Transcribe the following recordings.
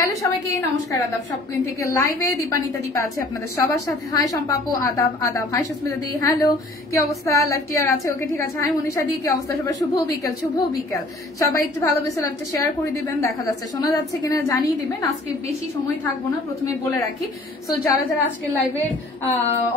Hello সবাইকে নমস্কার আদাব শপিং থেকে লাইভে দীপানিতা দীপা আছে আপনাদের সবার সাথে। হাই সম্পাপু আদাব আদাব। হাই সুস্মিতা দি হ্যালো, কি অবস্থা? লাইভটি আর আছে ওকে ঠিক আছে। হাই মনীষা দি কি অবস্থা সবার? শুভ বিকেল সবাই একটু ভালোবেসে লাইভটা শেয়ার করে দিবেন। দেখা যাচ্ছে শোনা যাচ্ছে কিনা জানিয়ে দিবেন। আজকে বেশি সময় থাকবো না, প্রথমে বলে রাখি। সো যারা যারা আজকে লাইভে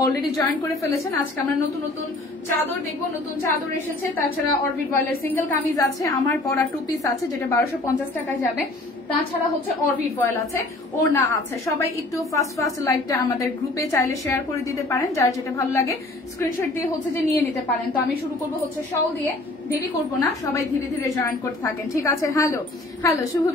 অলরেডি জয়েন করে ফেলেছেন, আজকে আমরা নতুন নতুন চাদর দেখবো। নতুন চাদর এসেছে, তাছাড়া অরবিট বয়েলের সিঙ্গেল কামিজ আছে, আমার পরা 2 পিস আছে যেটা 1250 টাকায় যাবে। তাছাড়া হচ্ছে অরবিট বয়েল আছে, ওড়না আছে। সবাই একটু ফার্স্ট লাইভটা আমাদের গ্রুপে চাইলে শেয়ার করে দিতে পারেন, যার যেটা ভালো লাগে স্ক্রিনশট দিয়ে হচ্ছে যে নিয়ে নিতে পারেন। তো আমি শুরু করবো হচ্ছে শল দিয়ে, দেরি করবো না, সবাই ধীরে ধীরে জয়েন করতে থাকেন ঠিক আছে। হ্যালো হ্যালো, শুভ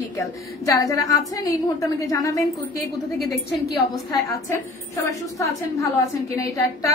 বিকেল। যারা যারা আছেন এই মুহূর্তে আমাকে জানাবেন কে কোথা থেকে দেখছেন, কি অবস্থায় আছেন, সবাই সুস্থ আছেন, ভালো আছেন কিনা। এটা একটা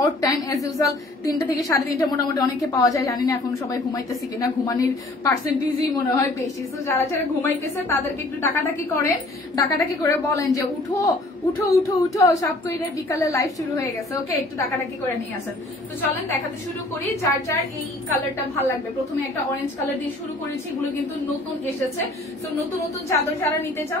অড টাইম এজ ইউজুয়াল, 3টা থেকে 3:30 মোটামুটি অনেকে পাওয়া যায়। জানি না এখন সবাই ঘুমাইতেছে কিনা, ঘুমানির পার্সেন্টেজই মনে হয় বেশি। তো যারা যারা ঘুমাইতেছে তাদেরকে একটু ডাকাডাকি করেন, ডাকাডাকি করে বলেন যে উঠো উঠো উঠো উঠো, সব করে বিকালে লাইভ শুরু হয়ে গেছে। ওকে, একটু ডাকাডাকি করে নিয়ে আসেন। তো চলেন দেখাতে শুরু করি। যার যার এই কালারটা ভালো লাগবে, প্রথমে একটা অরেঞ্জ কালার দিয়ে শুরু করেছি, এগুলো কিন্তু নতুন এসেছে। তো নতুন নতুন চাদর যারা নিতে চান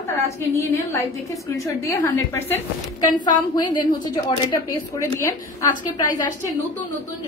তারা আজকে নিয়ে নেন, লাইভ দেখে স্ক্রিনশট দিয়ে 100% কনফার্ম হয়ে দেন হচ্ছে যে অর্ডারটা প্লেস করে দিয়ে। আজকে প্রাইস আসছে নতুন নতুন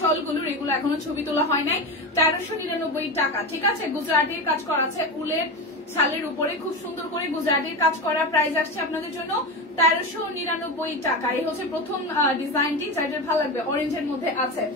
শলগুলোর, এগুলো এখনো ছবি তোলা হয় নাই, 1399 টাকা ঠিক আছে। গুজরাটির কাজ করা আছে, উলের শালের উপরে খুব সুন্দর করে গুজরাটির কাজ করা। প্রাইস আসছে আপনাদের জন্য 1399 টাকা। এই হচ্ছে প্রথম ডিজাইনটি, যাদের ভালো লাগবে অরেঞ্জের মধ্যে আছে।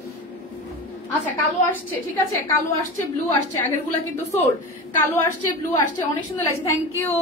আচ্ছা, কালো আসছে ঠিক আছে, কালো আসছে, ব্লু আসছে, আগের গুলা কিন্তু সোল্ড। কালো আসছে, ব্লু আসছে, অনেক সুন্দর লাগছে। Thank you.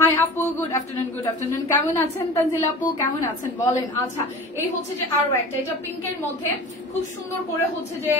হাই আপু, গুড আফটারনুন। কেমন আছেন তানজিল আপু, কেমন আছেন বলেন। আচ্ছা, এই হচ্ছে যে আরো একটা, এটা পিঙ্কের মধ্যে খুব সুন্দর করে হচ্ছে যে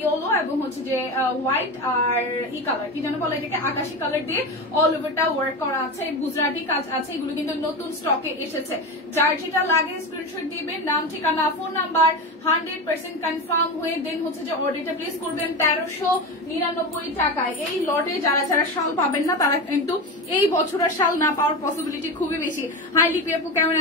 ইয়েলো এবং হচ্ছে যে হোয়াইট আর ই কালার কি যেন বলে এটাকে, আকাশি কালার দিয়ে অল ওভারটা ওয়ার্ক করা আছে, গুজরাটি কাজ আছে। এগুলো কিন্তু নতুন স্টকে এসেছে। যার যেটা লাগে স্ক্রিনশট দিবেন, নাম ঠিকানা ফোন নাম্বার 100% কনফার্ম হয়ে দেন হচ্ছে যে অর্ডারটা প্লেস করবেন 1399 টাকায়। এই লটে যারা যারা শাল পাবেন না তারা কিন্তু এই বছরের শাল না পাওয়ার পসিবিলিটি খুবই বেশি। হাই লিপি আপু কেমন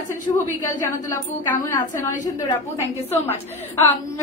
আছেন? শুভ বিকেল। জানাতুল আপু কেমন আছেন? অনেক সুন্দর আপু, থ্যাংক ইউ সো মাচ।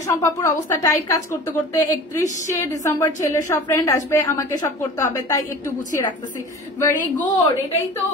সম্পাপুর অবস্থা টাইট, কাজ করতে করতে 31শে ডিসেম্বর ছেলের সব ফ্রেন্ড আসবে, আমাকে সব করতে হবে, তাই একটু গুছিয়ে রাখতেছি। ভেরি গুড, এটাই তো।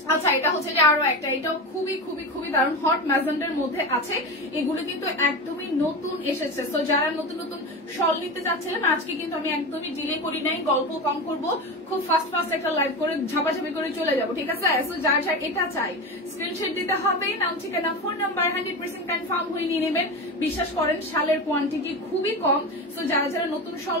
আচ্ছা, এটা হচ্ছে যে আরো একটা, এটাও খুবই খুবই খুবই দারুণ, হট ম্যাজেন্ডার মধ্যে আছে। এগুলো কিন্তু একদমই নতুন এসেছে। তো যারা নতুন নতুন শল নিতে চাচ্ছিলেন, আজকে কিন্তু আমি একদমই ডিলে করি নাই, গল্প কম করব, খুব ফাস্ট একটা লাইভ করে ঝাপাঝাপি করে চলে যাবো ঠিক আছে। তো যার যার এটা চাই স্ক্রিনশট দিতে হবে, নাম ঠিকানা ফোন নাম্বার 100% কনফার্ম হয়ে নিয়ে নেবেন। বিশ্বাস করেন শালের কোয়ান্টিটি খুবই কম। তো যারা যারা নতুন শল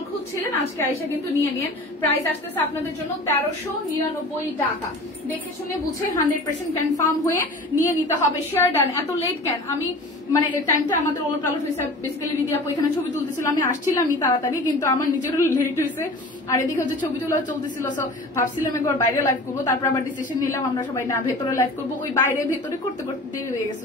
খুঁজছিলেন আজকে আইসা কিন্তু নিয়ে নিন। প্রাইস আসতেছে আপনাদের জন্য 1399 টাকা। দেখে শুনে বুঝে 100% কনফার্ম হয়ে নিয়ে নিতে হবে। Share done. এত লেট কেন? আমি মানে টাইমটা আমাদের ওলট পালট হয়েছে। বেসিক্যালি দিদি আপু এখানে ছবি তুলতেছিল, আমি আসছিলামই তাড়াতাড়ি, কিন্তু আমার নিজেরও লেট হয়েছে। আর এদিকে হচ্ছে ছবি তোলা চলতেছিল। সো ভাবছিলাম একবার বাইরে লাইভ করবো, তারপর আবার ডিসিশন নিলাম আমরা সবাই না ভেতরে লাইভ করবো। ওই বাইরে ভেতরে করতে করতে দেরি হয়ে গেছে,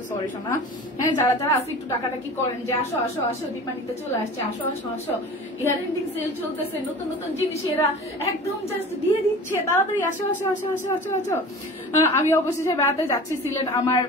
সরি শোনা। হ্যাঁ, যারা যারা আসে একটু টাকাটাকি করেন যে আসো আসো আসো, দীপানিতে চলে আসছে, আসো আসো আসো, ইয়ার এন্ডিং সেল চলতেছে, নতুন নতুন জিনিস এরা একদম জাস্ট দিয়ে দিচ্ছে, তাড়াতাড়ি আসো আসো আসো আসো আসো আসো। আমি অবশেষে বেড়াতে যাচ্ছি সিলেট, আমার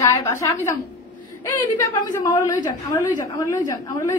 যায় বাসায়। আমি যাবো, এই লিপি আপু আমি যাবো, আমার লই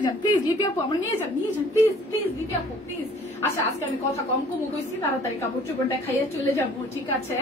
যান প্লিজ। লিপি আপু আমার নিয়ে যান প্লিজ লিপি আপু প্লিজ। আচ্ছা, আজকে আমি কথা কম কইছি, তাড়াতাড়ি কাপড় চোপড়টা খাইয়ে চলে যাবো ঠিক আছে।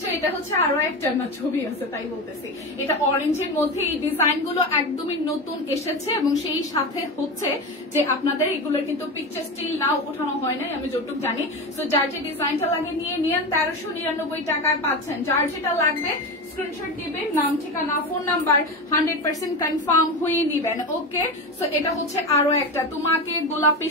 তো এটা হচ্ছে আরো একটা না ছবি আছে তাই বলতেছি। এটা অরেঞ্জের মধ্যে এই ডিজাইন গুলো একদমই নতুন এসেছে, এবং সেই সাথে হচ্ছে যে আপনাদের এগুলোর কিন্তু পিকচার স্টিল নাও ওঠানো হয় নাই আমি যতটুকু জানি। তো যার যে ডিজাইনটা লাগে নিয়ে নিন, 1399 টাকায় পাচ্ছেন। যার যেটা লাগবে স্ক্রিনশট দিবেন, নাম ঠিকানা ফোন নাম্বার 100% কনফার্ম হয়ে নিবেন। ওকে, সো এটা হচ্ছে আরো একটা, তোমাকে গোলাপি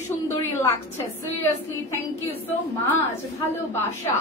সুন্দরী লাগছে, seriously thank you so much, ভালোবাসা।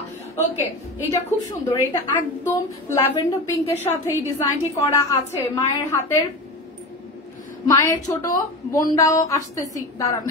ওকে, এটা খুব সুন্দর, এটা একদম ল্যাভেন্ডার পিঙ্কের সাথে এই ডিজাইনটি করা আছে। মায়ের হাতের, মায়ের ছোট বোনটাও আসতেছি, দাঁড়ান।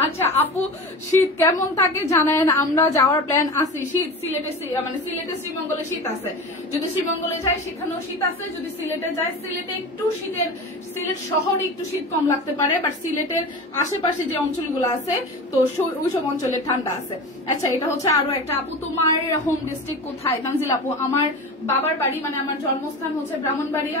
আচ্ছা আপু, শীত কেমন থাকে জানেন? আমরা যাওয়ার প্ল্যান আছে। শীত সিলেটে, মানে সিলেটে শ্রীমঙ্গলে শীত আছে। যদি শ্রীমঙ্গলে যায় সেখানেও শীত আছে, যদি সিলেটে যায় সিলেটে একটু শীতের, সিলেট শহরে একটু শীত কম লাগতে পারে, বাট সিলেটের আশেপাশে যে অঞ্চলগুলো আছে তো ওইসব অঞ্চলে ঠান্ডা আছে। আচ্ছা, এটা হচ্ছে আরো একটা। আপু তোমার হোম ডিস্ট্রিক্ট কোথায়? তানজিল আপু, আমার বাবার বাড়ি মানে আমার জন্মস্থান হচ্ছে ব্রাহ্মণবাড়িয়া,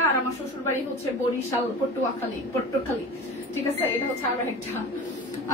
আর আমার শ্বশুর বাড়ি হচ্ছে বরিশাল পটুয়াখালী ঠিক আছে। এটা হচ্ছে আরো একটা।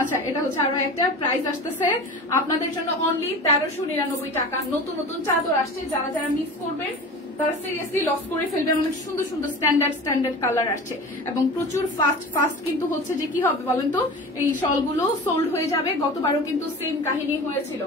আচ্ছা এটা হচ্ছে আরো একটা প্রাইস আসতেছে আপনাদের জন্য অনলি 1399 টাকা। নতুন নতুন চাদর আসছে, যারা যারা মিস করবেন তারা সিরিয়াসলি লস করে ফেলবে। অনেক সুন্দর সুন্দর স্ট্যান্ডার্ড কালার আসছে এবং প্রচুর ফাস্ট কিন্তু হচ্ছে যে কি হবে বলেন তো, এই শলগুলো সোল্ড হয়ে যাবে। গতবারও কিন্তু সেম কাহিনী হয়েছিল।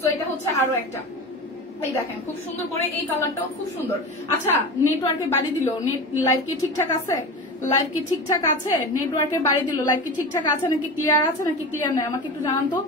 তো এটা হচ্ছে আরো একটা, এই দেখেন খুব সুন্দর করে, এই কালারটাও খুব সুন্দর। আচ্ছা নেটওয়ার্কে বাড়ি দিল, নেট লাইভ কি ঠিকঠাক আছে? লাইভ কি ঠিকঠাক আছে? নেটওয়ার্কে বাড়ি দিল, লাইভ কি ঠিকঠাক আছে নাকি ক্লিয়ার আছে নাকি ক্লিয়ার নাই আমাকে একটু জানান তো।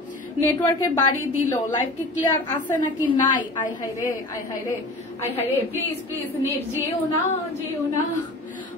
নেটওয়ার্কে বাড়ি দিল, লাইভ কি ক্লিয়ার আছে নাকি নাই? আই হাই রে, আই হাই রে, আই হাই রে, প্লিজ প্লিজ নেট যেও না, যেও না।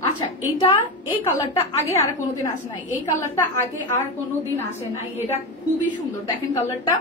আচ্ছা এটা, এই কালারটা আগে আর কোনোদিন আসে নাই, এই কালারটা আগে আর কোনোদিন আসে নাই। এটা খুবই সুন্দর, দেখেন কালারটা।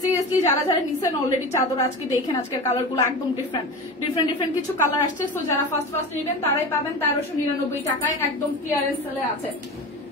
সিরিয়াসলি যারা যারা নিছেন অলরেডি চাদর আজকে দেখেন, আজকের কালার গুলো একদম ডিফারেন্ট কিছু কালার আসছে। সো যারা ফার্স্ট নেবেন তারাই পাবেন 1399 টাকায়, একদম ক্লিয়ারেন্স সেলে আছে।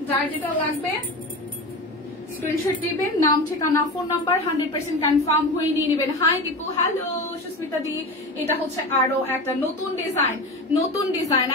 যার যেটা লাগবে স্ক্রিনশট দিবেন, নাম ঠিকানা ফোন নাম্বার 100% কনফার্ম হয়ে নিয়ে নেবেন। হাই দীপু, হ্যালো সুস্মিতা দি। এটা হচ্ছে আরো একটা নতুন ডিজাইন,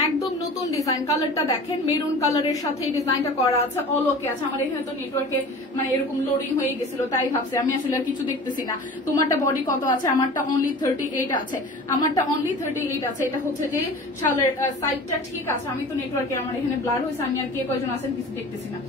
একদম নতুন ডিজাইন। কালারটা দেখেন, মেরুন কালারের সাথে এই ডিজাইনটা করা আছে, অল ওকে আছে। আমার এখানে তো নেটওয়ার্কে মানে এরকম লোডিং হয়ে গেছিল, তাই ভাবছি আমি আসলে আর কিছু দেখতেছি না। তোমারটা বডি কত আছে? আমারটা অনলি 38 আছে, আমারটা অনলি 38 আছে। এটা হচ্ছে যে শালের সাইডটা ঠিক আছে। আমি তো নেটওয়ার্কে আমার এখানে ব্লার হয়েছে, আমি আর কে কয়জন আছেন কিছু দেখতেছি না,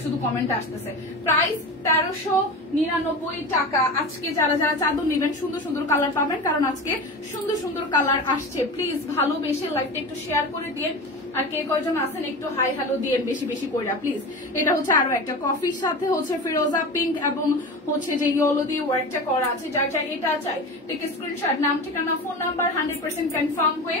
শুধু কমেন্ট আসতেছে। প্রাইস 1399 টাকা। আজকে যারা যারা চাদর নেবেন সুন্দর সুন্দর কালার পাবেন, কারণ আজকে সুন্দর সুন্দর কালার আসছে। প্লিজ ভালোবেসে লাইভটা একটু শেয়ার করে দিন, আর কে কয়জন আছেন একটু হাই হ্যালো দিয়েন বেশি বেশি কইরা প্লিজ। এটা হচ্ছে আরো একটা কফির সাথে হচ্ছে ফিরোজা পিঙ্ক এবং হচ্ছে যে ইয়েলো দিয়ে ওয়ার্কটা করা আছে। যার চাই এটা চাই টেকে স্ক্রিনশট, নাম ঠিকানা ফোন নাম্বার 100% কনফার্ম হয়ে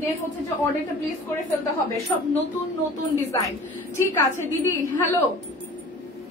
দেন হচ্ছে যে অর্ডারটা প্লেস করে ফেলতে হবে। সব নতুন নতুন ডিজাইন। ঠিক আছে দিদি, হ্যালো,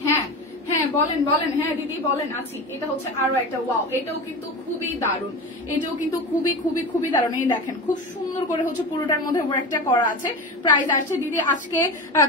হ্যাঁ হ্যাঁ বলেন বলেন, হ্যাঁ দিদি বলেন আছি। এটা হচ্ছে আরো একটা, ওয়াও এটাও কিন্তু খুবই দারুণ, এটাও কিন্তু খুবই খুবই খুবই দারুণ। এই দেখেন খুব সুন্দর করে হচ্ছে পুরোটার মধ্যে ওয়ার্কটা করা আছে। প্রাইস আসছে দিদি আজকে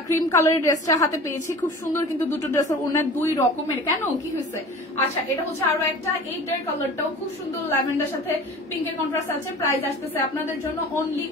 ক্রিম কালারের ড্রেসটা হাতে পেয়েছি, খুব সুন্দর কিন্তু দুটো ড্রেসের ওনার দুই রকমের। কেন কি হয়েছে? আচ্ছা এটা হচ্ছে আরো একটা, এইটার কালারটাও খুব সুন্দর, ল্যাভেন্ডার সাথে পিঙ্কের কন্ট্রাস্ট আছে। প্রাইস আসতেছে আপনাদের জন্য অনলি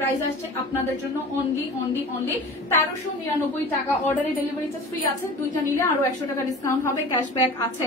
প্রাইস আসছে আপনাদের জন্য অনলি 1399 টাকা। অর্ডারে ডেলিভারি চার্জ ফ্রি আছে, দুইটা নিলে আরো 100 টাকা ডিসকাউন্ট হবে, ক্যাশব্যাক আছে।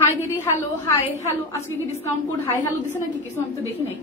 হাই দিদি, হ্যালো, হাই হ্যালো। আজকে কি ডিসকাউন্ট কোড হাই হ্যালো দিছে নাকি কিছু? আমি তো দেখি নাই।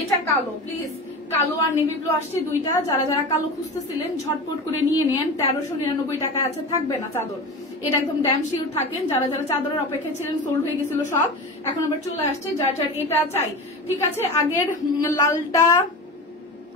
এটা কালো, প্লিজ কালো আর নেভি ব্লু আসছে দুইটা। যারা যারা কালো খুঁজতেছিলেন ঝটপট করে নিয়ে নেন, 1399 টাকা আছে, থাকবে না চাদর। এটা একদম ড্যাম শিওর থাকেন। যারা যারা চাদরের অপেক্ষা ছিলেন, সোল্ড হয়ে গেছিল সব, এখন আবার চলে আসছে। যার যার এটা চাই, ঠিক আছে।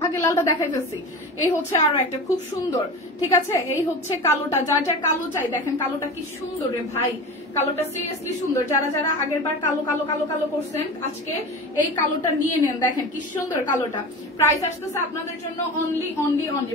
আগের লালটা দেখাই ফেলছি। এই হচ্ছে আরো একটা খুব সুন্দর, ঠিক আছে। এই হচ্ছে কালোটা, যার যার কালো চাই দেখেন কালোটা কি সুন্দর রে ভাই, কালোটা সিরিয়াসলি সুন্দর। যারা যারা আগের বার কালো কালো কালো কালো করছেন, আজকে এই কালোটা নিয়ে নেন, দেখেন কি সুন্দর কালোটা। প্রাইস আসতেছে আপনাদের জন্য অনলি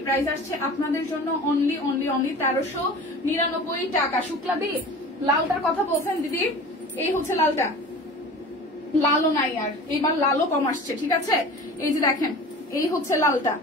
প্রাইস আসছে আপনাদের জন্য অনলি 1399 টাকা। শুক্লা দি, লালটার কথা বলছেন দিদি? এই হচ্ছে লালটা, লালও নাই আর, এইবার লালও কম আসছে, ঠিক আছে। এই যে দেখেন এই হচ্ছে লালটা,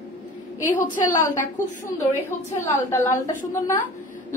এই হচ্ছে লালটা খুব সুন্দর। এই হচ্ছে লালটা সুন্দর না?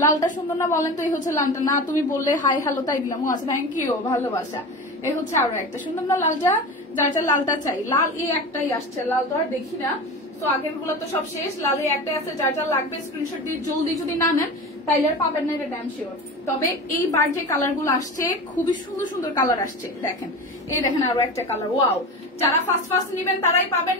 লালটা সুন্দর না বলেন তো? এই হচ্ছে লালটা না? তুমি বললে হাই হ্যালো তাই দিলাম। আচ্ছা থ্যাংক ইউ, ভালোবাসা। এই হচ্ছে আরো একটা সুন্দর না লালটা? যার যার লালটা চাই, লাল এই একটাই আসছে, লাল তো আর দেখি না। তো আগের গুলো তো সব শেষ, লালে একটাই আছে। যার যার লাগবে স্ক্রিনশট দিয়ে জলদি যদি না নেন তাইলে আর পাবেন না, এটা ড্যাম শিওর। তবে এইবার যে কালার গুলো আসছে খুবই সুন্দর সুন্দর কালার আসছে। দেখেন এই দেখেন আরো একটা কালার, ওয়াও। যারা ফার্স্ট নিবেন তারাই পাবেন,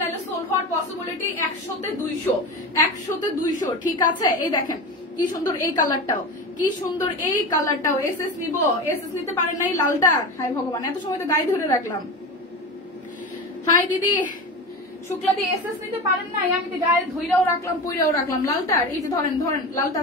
নাহলে সোল হওয়ার পসিবিলিটি 100-তে 200, ঠিক আছে। এই দেখেন কি সুন্দর এই কালারটাও, কি সুন্দর এই কালারটাও। এসএস নিব, এসএস নিতে পারেন নাই লালটা? হাই ভগবান, এত সময় তো গায়ে ধরে রাখলাম। হাই দিদি শুক্লা দি, এসএস নিতে পারেন নাই, আমি তো গায়ে ধইরাও রাখলাম পইরাও রাখলাম লালটার। এই যে ধরেন লালটা,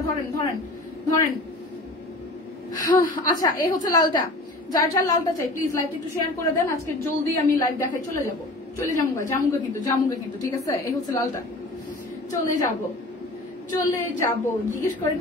ধরেন। আচ্ছা এই হচ্ছে লালটা, যার যার লালটা চাই প্লিজ লাইভটা একটু শেয়ার করে দেন। আজকে জলদি আমি লাইভ দেখাই চলে যাবো জামুগা কিন্তু, ঠিক আছে। এই হচ্ছে লালটা, চলে যাব। জিজ্ঞেস করেন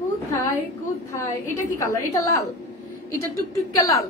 কোথায়, এটা কি কালার? এটা লাল, এটা টুকটুকে লাল।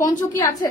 পঞ্চ কি আছে?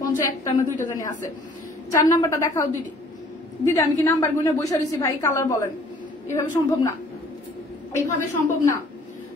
পঞ্চ একটা না দুইটা জানি আছে। 4 নাম্বারটা দেখাও দিদি। আমি কি নাম্বার গুনে বসে রয়েছি ভাই? কালার বলেন, এইভাবে সম্ভব না।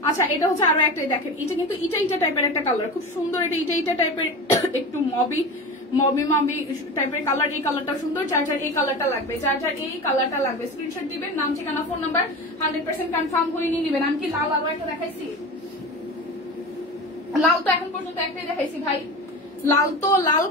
আচ্ছা এটা হচ্ছে আরো একটা, দেখেন এটা কিন্তু ইটা টাইপের একটা কালার, খুব সুন্দর। এটা ইটা টাইপের একটু মমি মামি টাইপের কালার, এই কালারটা সুন্দর, যার যার এই কালারটা লাগবে, যার যার এই কালারটা লাগবে স্ক্রিনশট দিবেন, নাম ঠিকানা ফোন নাম্বার 100% কনফার্ম হয়ে নিয়ে নেবেন। আমি কি লাল আরো একটা দেখাইছি? লাল তো এখন পর্যন্ত একটাই দেখাইছি ভাই, লাল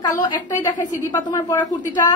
কালো একটাই দেখাইছি। দীপা তোমার পরা কুর্তিটা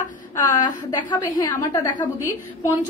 দেখাবে? হ্যাঁ আমারটা দেখাবো। দি পঞ্চ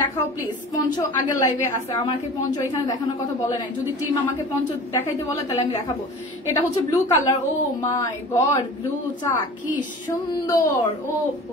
দেখাও প্লিজ। পঞ্চ আগের লাইভে আছে, আমাকে পঞ্চ এখানে দেখানোর কথা বলে নাই। যদি টিম আমাকে পঞ্চ দেখাইতে বলে তাহলে আমি দেখাবো। এটা হচ্ছে ব্লু কালার। ও মাই গড, ব্লু চা কি সুন্দর।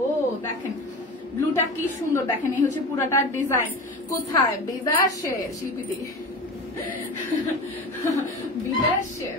ও দেখেন ব্লুটা কি সুন্দর, দেখেন এই হচ্ছে পুরাটার ডিজাইন। কোথায়? বিদেশে শিল্পীদি,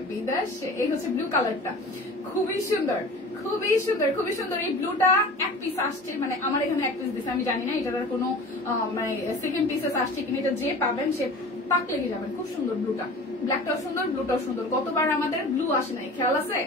বিদেশে। এই হচ্ছে ব্লু কালারটা, খুবই সুন্দর, খুবই সুন্দর, খুবই সুন্দর। এই ব্লুটা এক পিস আসছে, মানে আমার এখানে এক পিস দিচ্ছে, আমি জানি না এটার কোনো মানে সেকেন্ড পিসেস আসছে কিনা। এটা যে পাবেন সে পাক লেগে যাবেন। খুব সুন্দর ব্লুটা, ব্ল্যাকটাও সুন্দর, ব্লুটাও সুন্দর। গতবার আমাদের ব্লু আসে নাই, খেয়াল আছে?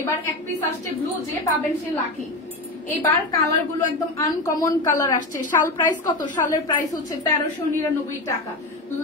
এবার এক পিস আসছে ব্লু, যে পাবেন সে লাকি। এবার কালার গুলো একদম আনকমন কালার আসছে। শাল প্রাইস কত? শালের প্রাইস হচ্ছে 1399 টাকা।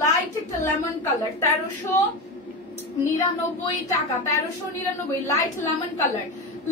লাইট একটা লেমন কালার 1399 টাকা, 1399। লাইট লেমন কালার,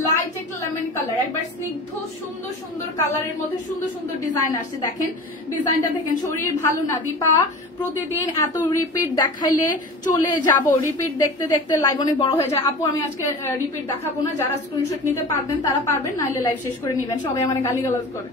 লাইট একটা লেমন কালার, একবার স্নিগ্ধ সুন্দর সুন্দর কালারের মধ্যে সুন্দর সুন্দর ডিজাইন আসছে। দেখেন ডিজাইনটা দেখেন। শরীর ভালো না দীপা, প্রতিদিন এত রিপিট দেখাইলে চলে যাব। রিপিট দেখতে দেখতে লাইভ অনেক বড় হয়ে যায়। আপু আমি আজকে রিপিট দেখাবো না, যারা স্ক্রিনশট নিতে পারবেন তারা পারবেন, নাইলে লাইভ শেষ করে নিবেন। সবাই আমার গালিগালাজ করে,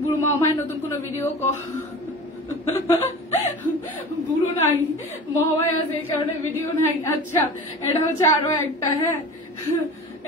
বুড়ো মামায় নতুন কোনো ভিডিও বুড়ো নাই, মহামায় আছে এই কারণে ভিডিও নাই। আচ্ছা এটা হচ্ছে আরো একটা, হ্যাঁ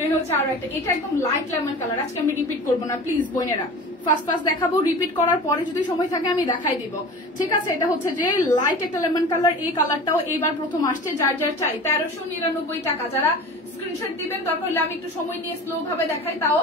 এই হচ্ছে আরো একটা। এটা একদম লাইট লেমন কালার। আজকে আমি রিপিট করবো না প্লিজ বোনেরা, ফার্স্ট দেখাবো। রিপিট করার পরে যদি সময় থাকে আমি দেখাই দিব, ঠিক আছে? এটা হচ্ছে যে লাইট একটা লেমন কালার, এই কালারটাও এইবার প্রথম আসছে। যার যার চাই 1399 টাকা। যারা স্ক্রিনশট দিবেন দরকার হলে আমি একটু সময় নিয়ে স্লো ভাবে দেখাই, তাও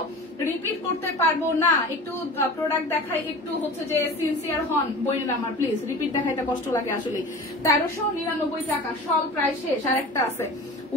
রিপিট করতে পারবো না। একটু প্রোডাক্ট দেখাই, একটু হচ্ছে যে সিনসিয়ার হন বোনেরা আমার প্লিজ। রিপিট দেখাইতে কষ্ট লাগে আসলে। 1399 টাকা শল প্রাইস শেষ। আর একটা আছে,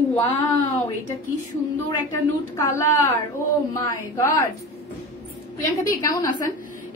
ওয়াও এটা কি সুন্দর একটা নুট কালার। ও মাই গড, প্রিয়াঙ্কা দি কেমন আছেন?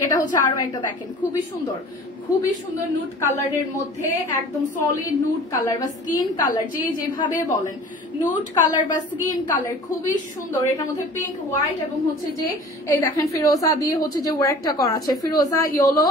এটা হচ্ছে আরো একটা, দেখেন খুবই সুন্দর, খুবই সুন্দর নুট কালারের মধ্যে একদম সলিড নুট কালার বা স্কিন কালার, যে যেভাবে বলেন নুট কালার বা স্কিন কালার, খুবই সুন্দর। এটার মধ্যে পিঙ্ক, হোয়াইট এবং হচ্ছে যে এই দেখেন ফিরোজা দিয়ে হচ্ছে যে ওয়ার্কটা করা আছে। ফিরোজা ইয়েলো,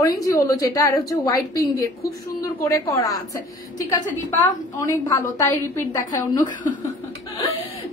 অরেঞ্জ ইয়েলো যেটা, আর হচ্ছে হোয়াইট পিঙ্ক দিয়ে খুব সুন্দর করে করা আছে। ঠিক আছে দীপা, অনেক ভালো, তাই রিপিট দেখায় অন্য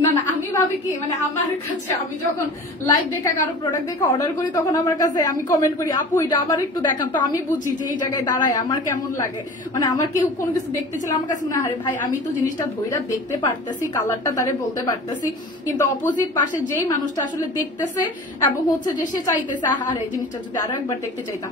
না না। আমি ভাবি কি, মানে আমার কাছে আমি যখন লাইভ দেখা কারো প্রোডাক্ট দেখে অর্ডার করি তখন আমার কাছে আমি কমেন্ট করি আপু এটা আবার একটু দেখান, তো আমি বুঝি যে এই জায়গায় দাঁড়ায় আমার কেমন লাগে। মানে আমার কেউ কোনো কিছু দেখতে ছিল আমার কাছে না, আরে ভাই আমি তো জিনিসটা ধৈরা দেখতে পারতেছি, কালারটা তারে বলতে পারতেছি, কিন্তু অপোজিট পাশে যেই মানুষটা আসলে দেখতেছে এবং হচ্ছে যে সে চাইতেছে আরে এই জিনিসটা যদি আরো একবার দেখতে চাইতাম।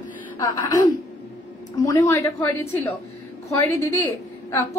মনে হয় এটা খয়েরি ছিল, খয়েরি দিদি।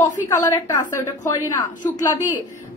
কফি কালার একটা আছে, ওটা খয়েরি না, শুক্লা দি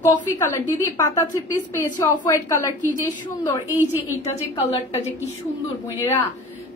কফি কালার। দিদি পাতা 3 পিস পেয়েছে অফ হোয়াইট কালার, কি যে সুন্দর। এই যে এইটা যে কালারটা যে কি সুন্দর বোনেরা।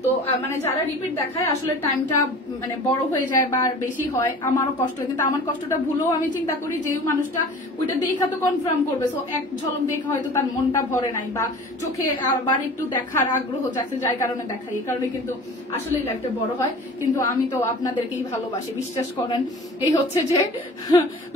তো মানে যারা রিপিট দেখায় আসলে টাইমটা মানে বড় হয়ে যায় বা বেশি হয়, আমারও কষ্ট হয়, কিন্তু আমার কষ্টটা ভুলেও আমি চিন্তা করি যে মানুষটা ওইটা দেখা তো কনফার্ম করবে, সো এক ঝলক দেখা হয়তো তার মনটা ভরে নাই বা চোখে আবার একটু দেখার আগ্রহ যাচ্ছে, যার কারণে দেখাই। এই কারণে কিন্তু আসলে লাইফটা বড় হয়। কিন্তু আমি তো আপনাদেরকেই ভালোবাসি, বিশ্বাস করেন। এই হচ্ছে যে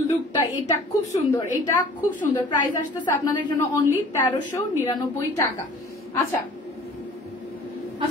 লুকটা, এটা খুব সুন্দর, এটা খুব সুন্দর। প্রাইস আসতেছে আপনাদের জন্য অনলি 1399 টাকা। আচ্ছা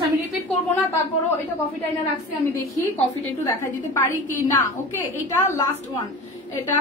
আমি রিপিট করবো না, তারপরও এটা কফিটা এনে রাখছি, আমি দেখি কফিটা একটু দেখা দিতে পারি কি না। ওকে, এটা লাস্ট ওয়ান। এটা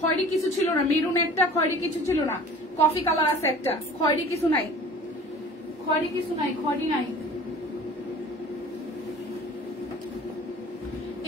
খয়েরি কিছু ছিল না, মেরুন একটা, খয়েরি কিছু ছিল না। কফি কালার আছে একটা, খয়েরি কিছু নাই, খয়েরি নাই।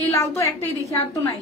এই লাল তো একটাই দেখি, আর তো নাই।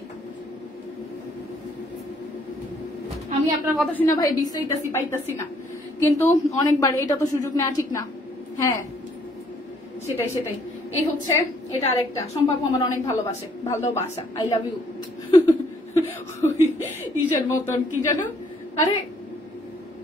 আমি আপনার কথা শুনে ভাই বিশ্রাইতেছি, পাইতেছি না, কিন্তু অনেকবার এটা তো সুযোগ নেওয়া ঠিক না। হ্যাঁ সেটাই। এই হচ্ছে এটা আরেকটা। সম্পাপু আমার অনেক ভালোবাসা, আই লাভ ইউ। ইসের মতন কি জানো, আরে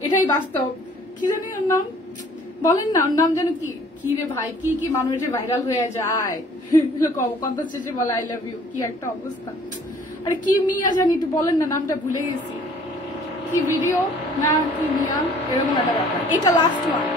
এটাই বাস্তব। কি জানি ওর নাম, বলেন না ওর নাম যেন কি রে ভাই, কি মানুষ যে ভাইরাল হয়ে যায়, কত শেষে বলে আই লাভ ইউ, কি একটা অবস্থা। আরে কি মিয়া জানি, একটু বলেন না, নামটা ভুলে গেছি। কি ভিডিও না কি মিয়া, এরকম একটা ব্যাপার। এটা লাস্ট ওয়ান।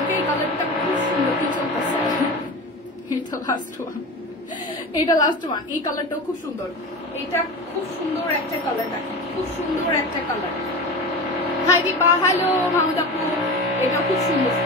ওকে, এই কালারটা খুব সুন্দর। কি চলতেছে? এটা লাস্ট ওয়ান। এই কালারটাও খুব সুন্দর। এটা খুব সুন্দর একটা কালার, দেখেন খুব সুন্দর একটা colour. Hi Dipa, hello Mahmud আপু, এটা খুব সুন্দর,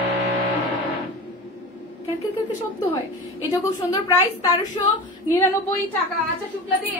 শব্দ হয়, এটা খুব সুন্দর। প্রাইস 1399 টাকা। আচ্ছা শুক্লাদি,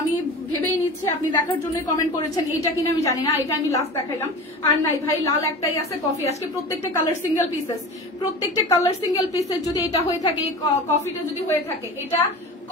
আমি ভেবেই নিচ্ছি আপনি দেখার জন্য কমেন্ট করেছেন, এটা কিনা আমি জানি না, এটা আমি লাস্ট দেখাইলাম। আর নাই ভাই, লাল একটাই আছে, কফি। আজকে প্রত্যেকটা কালার সিঙ্গেল পিসেস, প্রত্যেকটা কালার সিঙ্গেল পিসেস। যদি এটা হয়ে থাকে, কফিটা যদি হয়ে থাকে, এটা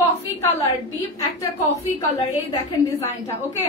কফি কালার, ডিপ একটা কফি কালার। এই দেখেন ডিজাইনটা, ওকে,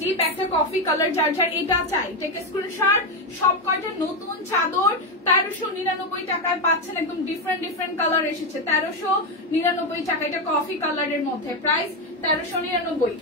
ডিপ একটা কফি কালার। যার যার এটা চাই টেক স্ক্রিনশট। সব কয়টা নতুন চাদর 1399 টাকায় পাচ্ছেন, একদম ডিফারেন্ট ডিফারেন্ট কালার এসেছে। 1399 টাকা, এটা কফি কালারের মধ্যে, প্রাইস 1399।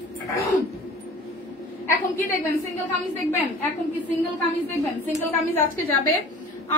এখন কি দেখবেন? সিঙ্গেল কামিজ দেখবেন? এখন কি সিঙ্গেল কামিজ দেখবেন? সিঙ্গেল কামিজ আজকে যাবে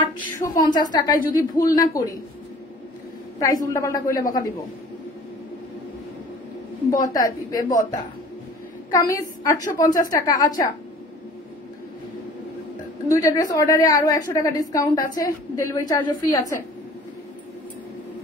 850 টাকায়, যদি ভুল না করি। প্রাইস উল্টাপাল্টা করলে বকা দিব, বতা দিবে বতা। কামিজ 850 টাকা। আচ্ছা, দুইটা ড্রেস অর্ডারে আরো 100 টাকা ডিসকাউন্ট আছে, ডেলিভারি চার্জও ফ্রি আছে।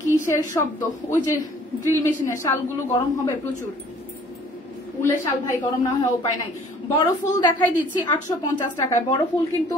কিসের শব্দ? ওই যে ড্রিল মেশিনের শালগুলো গরম হবে প্রচুর। উলের শাল ভাই গরম না হয় উপায় নাই। বড় ফুল দেখাই দিচ্ছি 850 টাকায়। বড় ফুল কিন্তু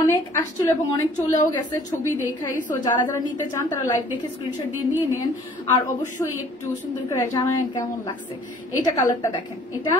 অনেক আসছিল এবং অনেক চলেও গেছে, ছবি দেখাই। সো যারা যারা নিতে চান তারা লাইভ দেখে স্ক্রিনশট দিয়ে নিয়ে নেন। আর অবশ্যই একটু সুন্দর করে জানায়েন কেমন লাগছে। এইটা কালারটা দেখেন, এটা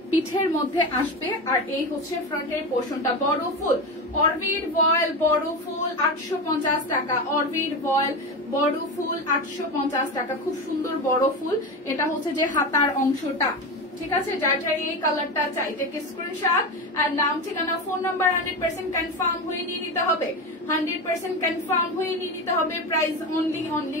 পিঠের মধ্যে আসবে। আর এই হচ্ছে ফ্রন্টের পোর্শনটা। বড় ফুল, অরবিট ভয়েল বড় ফুল 850 টাকা। অরবিট ভয়েল বড় ফুল 850 টাকা, খুব সুন্দর বড় ফুল। এটা হচ্ছে যে হাতার অংশটা, ঠিক আছে। যার যার এই কালারটা চাই টেক স্ক্রিনশট। আর নাম, ঠিকানা, ফোন নাম্বার 100% কনফার্ম হয়ে নিয়ে নিতে হবে। 100% কনফার্ম হয়ে নিয়ে নিতে হবে। Price only only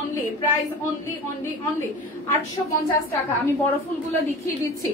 only, price only only only 850 টাকা। আমি বড় ফুলগুলো দেখিয়ে দিচ্ছি,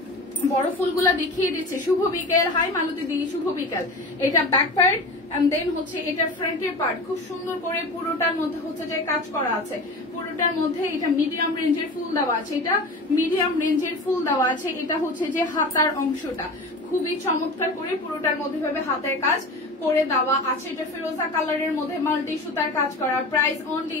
বড় ফুলগুলা দেখিয়ে দিচ্ছে। শুভ বিকেল, হাই মালতী দি, শুভ বিকেল। এটা ব্যাক পার্ট এন্ড দেন হচ্ছে এটা ফ্রন্টের পার্ট। খুব সুন্দর করে পুরোটার মধ্যে হচ্ছে যে কাজ করা আছে। পুরোটার মধ্যে এটা মিডিয়াম রেঞ্জের ফুল দেওয়া আছে, এটা মিডিয়াম রেঞ্জের ফুল দেওয়া আছে। এটা হচ্ছে যে হাতার অংশটা, খুবই চমৎকার করে পুরোটার মধ্যে ভাবে হাতের কাজ করে দেওয়া আছে। এটা ফিরোজা কালারের মধ্যে মাল্টি সুতার কাজ করা। প্রাইস অনলি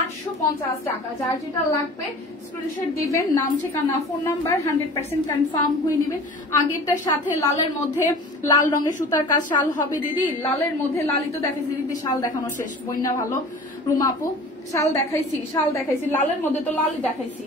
850 টাকা। যার যেটা লাগবে স্ক্রিনশট দিবেন, নাম, ঠিকানা, ফোন নাম্বার 100% কনফার্ম হয়ে নেবেন। আগেরটার সাথে লালের মধ্যে লাল রঙের সুতার কাজ শাল হবে দিদি। লালের মধ্যে লালই তো দেখাইছি দিদি, শাল দেখানো শেষ। বইনা ভালো রুমা আপু, শাল দেখাইছি, শাল দেখাইছি। লালের মধ্যে তো লালই দেখাইছি।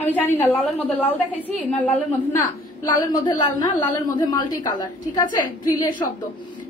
আমি জানি না লালের মধ্যে লাল দেখাইছি না লালের মধ্যে, না লালের মধ্যে লাল না, লালের মধ্যে মাল্টি কালার, ঠিক আছে। ড্রিলের শব্দ।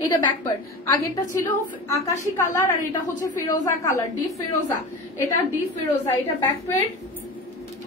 এটা ব্যাক পার্ট। আগেরটা ছিল আকাশি কালার আর এটা হচ্ছে ফিরোজা কালার, ডিপ ফিরোজা। এটা ডিপ ফিরোজা, এটা ব্যাক পার্ট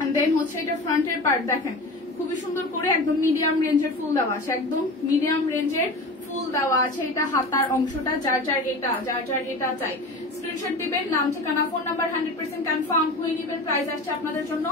এন্ড দেন হচ্ছে এটা ফ্রন্টের পার্ট। দেখেন খুবই সুন্দর করে একদম মিডিয়াম রেঞ্জের ফুল দেওয়া আছে, একদম মিডিয়াম রেঞ্জের ফুল দেওয়া আছে। এটা হাতার অংশটা। যার যার এটা চাই স্ক্রিনশট দিবেন, নাম, ঠিকানা, ফোন নাম্বার 100% কনফার্ম হয়ে নেবেন। প্রাইস আসছে আপনাদের জন্য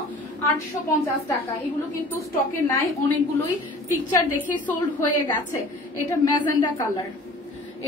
850 টাকা। এগুলো কিন্তু স্টকে নাই, অনেকগুলোই পিকচার দেখে সোল্ড হয়ে গেছে। এটা ম্যাজেন্ডা কালার,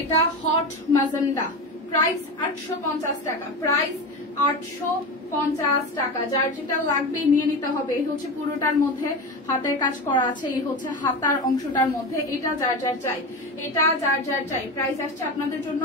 এটা হট ম্যাজেন্ডা। প্রাইস 850 টাকা, প্রাইস 850 টাকা। যার যেটা লাগবে নিয়ে নিতে হবে। এই হচ্ছে পুরোটার মধ্যে হাতের কাজ করা আছে, এই হচ্ছে হাতার অংশটার মধ্যে। এটা যার যার চাই, এটা যার যার চাই। প্রাইস আসছে আপনাদের জন্য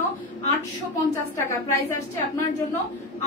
850 টাকা, প্রাইস আসছে আপনার জন্য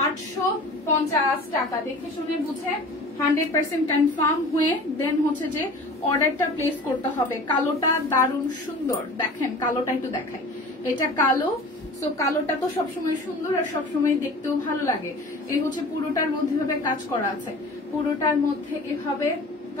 850 টাকা। দেখে শুনে বুঝে 100% কনফার্ম হয়ে দেন হচ্ছে যে অর্ডারটা প্লেস করতে হবে। কালোটা দারুণ সুন্দর, দেখেন কালোটা একটু দেখাই। এটা কালো, সো কালোটা তো সবসময় সুন্দর আর সবসময় দেখতেও ভালো লাগে। এই হচ্ছে পুরোটার মধ্যে ভাবে কাজ করা আছে, পুরোটার মধ্যে এভাবে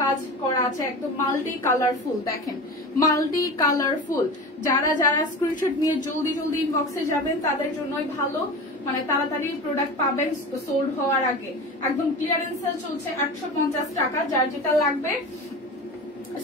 কাজ করা আছে, একদম মাল্টি কালারফুল। দেখেন মাল্টি কালারফুল। যারা যারা স্ক্রিনশট নিয়ে জলদি জলদি ইনবক্সে যাবেন তাদের জন্যই ভালো, মানে তাড়াতাড়ি প্রোডাক্ট পাবেন সোল্ড হওয়ার আগে। একদম ক্লিয়ারেন্স সেল চলছে 850 টাকা। যার যেটা লাগবে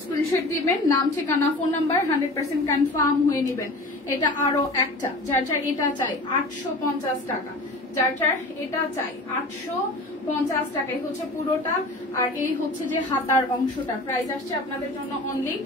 স্ক্রিনশট দিবেন, নাম, ঠিকানা, ফোন নাম্বার 100% কনফার্ম হয়ে নেবেন। এটা আরো একটা, যার যার এটা চাই 850 টাকা। যার যার এটা চাই 850 টাকা। এই হচ্ছে পুরোটা আর এই হচ্ছে যে হাতার অংশটা। প্রাইস আসছে আপনাদের জন্য অনলি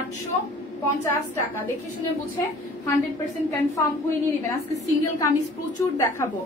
850 টাকা। দেখে শুনে বুঝে 100% কনফার্ম হয়ে নিয়ে নেবেন। আজকে সিঙ্গেল কামিজ প্রচুর দেখাবো,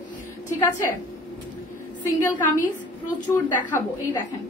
ঠিক আছে, সিঙ্গেল কামিজ প্রচুর দেখাবো। এই দেখেন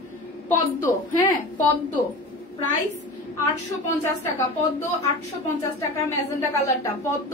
পদ্ম, হ্যাঁ পদ্ম, প্রাইস 850 টাকা। পদ্ম 850 টাকা, ম্যাজেন্ডা কালারটা পদ্ম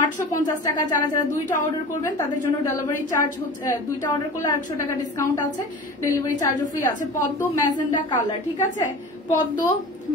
850 টাকা। যারা যারা দুইটা অর্ডার করবেন তাদের জন্য ডেলিভারি চার্জ হচ্ছে, দুইটা অর্ডার করলে 100 টাকা ডিসকাউন্ট আছে, ডেলিভারি চার্জও ফ্রি আছে। পদ্ম ম্যাজেন্ডা কালার, ঠিক আছে, পদ্ম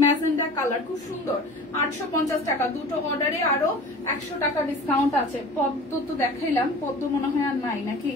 ম্যাজেন্ডা কালার খুব সুন্দর। 850 টাকা। দুটো অর্ডারে আরো 100 টাকা ডিসকাউন্ট আছে। পদ্ম তো দেখাইলাম, পদ্ম মনে হয় আর নাই নাকি?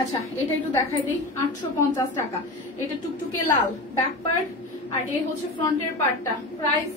আচ্ছা এটা একটু দেখাই দিই। 850 টাকা। এটা টুকটুকে লাল ব্যাক পার্ট, আর এই হচ্ছে ফ্রন্টের পার্টটা। প্রাইস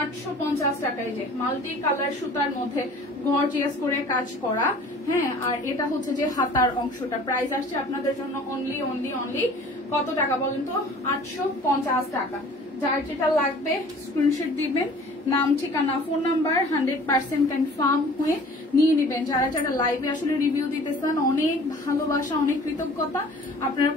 850 টাকা। এই যে মাল্টি কালার সুতার মধ্যে গর্জিয়াস করে কাজ করা। হ্যাঁ, আর এটা হচ্ছে যে হাতার অংশটা। প্রাইস আসছে আপনাদের জন্য অনলি অনলি অনলি কত টাকা বলেন তো? 850 টাকা। যার যেটা লাগবে স্ক্রিনশট দিবেন, নাম ঠিকানা ফোন নাম্বার 100% কনফার্ম হয়ে নিয়ে নেবেন। যারা যারা লাইভে আসলে রিভিউ দিতেছেন, অনেক ভালোবাসা, অনেক কৃতজ্ঞতা। আপনারা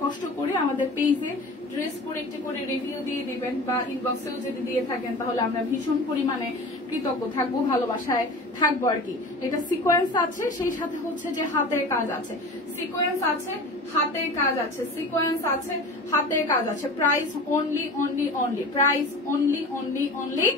কষ্ট করে আমাদের পেজে ড্রেস পরে একটি করে রিভিউ দিয়ে দিবেন, বা ইনবক্সেও যদি দিয়ে থাকেন তাহলে আমরা ভীষণ পরিমাণে কৃতজ্ঞ থাকবো, ভালোবাসায় থাকবো আর কি। এটা সিকোয়েন্স আছে, সেই সাথে হচ্ছে যে হাতের কাজ আছে। সিকোয়েন্স আছে, হাতের কাজ আছে, সিকোয়েন্স আছে, হাতের কাজ আছে। Price only only only, price only only only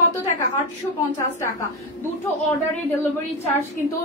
কত টাকা? 850 টাকা। দুটো অর্ডারে ডেলিভারি চার্জ কিন্তু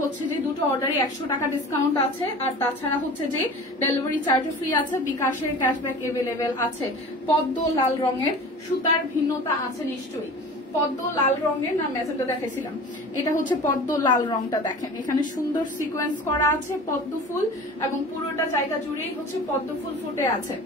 হচ্ছে যে দুটো অর্ডারে 100 টাকা ডিসকাউন্ট আছে, আর তাছাড়া হচ্ছে যে ডেলিভারি চার্জও ফ্রি আছে। বিকাশের ক্যাশব্যাক এভেলেবেল আছে। পদ্ম লাল রঙের সুতার ভিন্নতা আছে নিশ্চয়ই। পদ্ম লাল রঙের না মেজেন্টা দেখাইছিলাম, এটা হচ্ছে পদ্ম লাল রংটা। দেখেন এখানে সুন্দর সিকোয়েন্স করা আছে পদ্ম ফুল, এবং পুরোটা জায়গা জুড়েই হচ্ছে পদ্ম ফুল ফুটে আছে।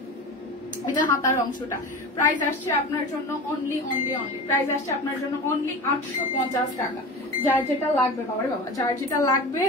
এটা হাতার অংশটা। প্রাইস আসছে আপনার জন্য অনলি অনলি অনলি, প্রাইস আসছে আপনার জন্য অনলি 850 টাকা। যার যেটা লাগবে বাবারে বাবা, যার যেটা লাগবে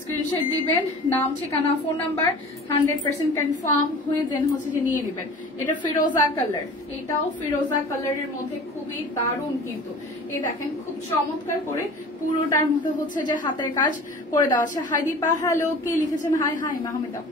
স্ক্রিনশট দিবেন, নাম ঠিকানা ফোন নাম্বার 100% কনফার্ম হয়ে দেন হচ্ছে যে নিয়ে নেবেন। এটা ফিরোজা কালার, এটাও ফিরোজা কালারের মধ্যে খুবই দারুণ কিন্তু। এই দেখেন খুব চমৎকার করে পুরোটার মধ্যে হচ্ছে যে হাতের কাজ করে দেওয়া আছে। হাই দীপা হ্যালো, কে লিখেছেন? হাই হাই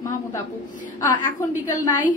মাহমুদ আপু। এখন বিকেল নাই,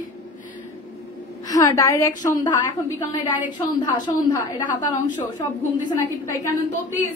হ্যাঁ ডাইরেক্ট সন্ধ্যা। এখন বিকাল নাই, ডাইরেক্ট সন্ধ্যা। সন্ধ্যা এটা হাতার অংশ। সব ঘুম দিছে নাকি? একটু টাইক আনেন তো প্লিজ।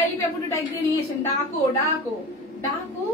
এলি পেপুটু টাইক দিয়ে নিয়ে এসেন। ডাকো ডাকো ডাকো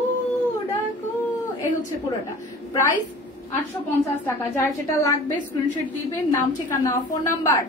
ডাকো। এই হচ্ছে পুরোটা। প্রাইস 850 টাকা। যার যেটা লাগবে স্ক্রিনশট দিবেন, নাম ঠিকানা ফোন নাম্বার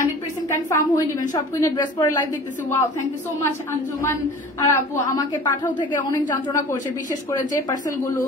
100% কনফার্ম হয়ে নেবেন। সব কুইনের ড্রেস পরে লাইভ দেখতেছি। Wow, thank you so much Anjuman আর আপু। আমাকে পাঠাও থেকে অনেক যন্ত্রণা করছে, বিশেষ করে যে পার্সেল গুলো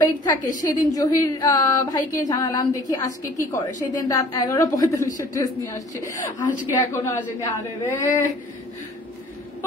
পেড থাকে। সেদিন জহির ভাইকে জানালাম, দেখি আজকে কি করে। সেদিন রাত 11:45 ড্রেস নিয়ে আসছে, আজকে এখনো আসেনি। আরে রে,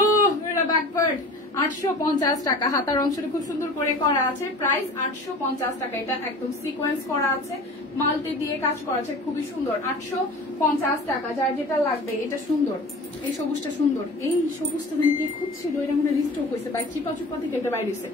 ও এটা ব্যাকওয়ার্ড। 850 টাকা। হাতার অংশটা খুব সুন্দর করে করা আছে। প্রাইস 850 টাকা। এটা একদম সিকোয়েন্স করা আছে, মাল্টি দিয়ে কাজ করা আছে, খুবই সুন্দর। 850 টাকা। যার যেটা লাগবে। এটা সুন্দর, এই সবুজটা সুন্দর। এই সবুজটা মানে কি খুঁজছিল, এটা মনে রিস্টক হয়েছে বা চিপা চুপা থেকে একটা বাইরেছে।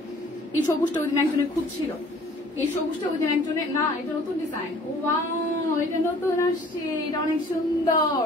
এই সবুজটা ওই দিন একজনে খুঁজছিল, এই সবুজটা ওই দিন একজনে না, এটা নতুন ডিজাইন। ওয়াও, এটা নতুন আসছে, এটা অনেক সুন্দর,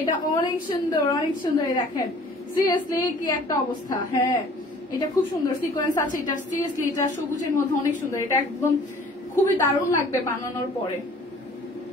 এটা অনেক সুন্দর, অনেক সুন্দর। দেখেন সিরিয়াসলি কি একটা অবস্থা। হ্যাঁ এটা খুব সুন্দর, সিকোয়েন্স আছে। এটা সিরিয়াসলি এটা সবুজের মধ্যে অনেক সুন্দর। এটা একদম খুবই দারুণ লাগবে বানানোর পরে।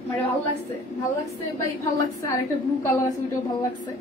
মানে ভালো লাগছে, ভালো লাগছে ভাই, ভালো লাগছে। আর একটা ব্লু কালার আছে, ওইটাও ভালো লাগছে,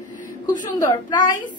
খুব সুন্দর। প্রাইস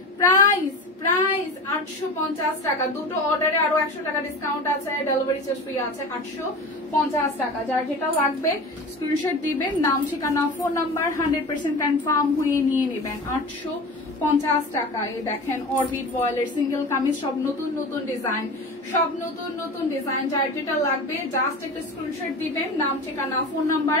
প্রাইস প্রাইস 850 টাকা। দুটো অর্ডারে আরো 100 টাকা ডিসকাউন্ট আছে, ডেলিভারি চার্জ ফ্রি আছে। 850 টাকা। যার যেটা লাগবে স্ক্রিনশট দিবেন, নাম ঠিকানা ফোন নাম্বার 100% কনফার্ম হয়ে নিয়ে নেবেন। 850 টাকা। এই দেখেন অরবিট বয়েলের সিঙ্গেল কামিজ, সব নতুন নতুন ডিজাইন, সব নতুন নতুন ডিজাইন। যার যেটা লাগবে জাস্ট একটা স্ক্রিনশট দিবেন, নাম ঠিকানা ফোন নাম্বার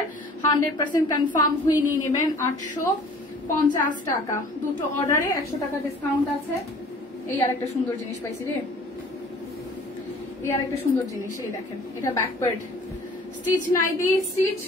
100% কনফার্ম হয়ে নিয়ে নেবেন। 850 টাকা। দুটো অর্ডারে 100 টাকা ডিসকাউন্ট আছে। এই আর একটা সুন্দর জিনিস পাইছি রে, এই আর একটা সুন্দর জিনিস। এই দেখেন এটা ব্যাকওয়ার্ড স্টিচ নাই দি, স্টিচ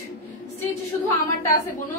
স্টিচ শুধু আমারটা আছে, কোনো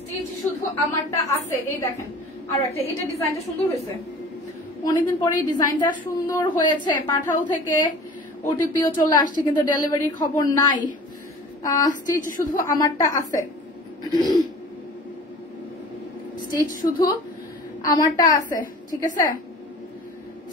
স্টিচ শুধু আমারটা আছে। এই দেখেন আর একটা, এটা ডিজাইনটা সুন্দর হয়েছে, অনেকদিন পরে এই ডিজাইনটা সুন্দর হয়েছে। পাঠাও থেকে ওটিপিও চলে আসছে, কিন্তু ডেলিভারির খবর নাই। স্টিচ শুধু আমারটা আছে, স্টিচ শুধু আমারটা আছে, ঠিক আছে?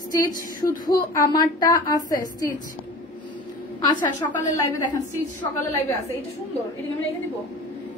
স্টিচ শুধু আমারটা আছে, স্টিচ। আচ্ছা সকালের লাইভে দেখেন, স্টিচ সকালের লাইভে আছে। এটা সুন্দর, এটা আমি রেখে দিব।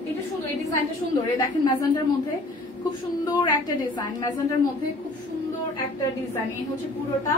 এটা সুন্দর, এই ডিজাইনটা সুন্দর। এই দেখেন ম্যাজেন্টার মধ্যে খুব সুন্দর একটা ডিজাইন, ম্যাজেন্টার মধ্যে খুব সুন্দর একটা ডিজাইন। এই হচ্ছে পুরোটা,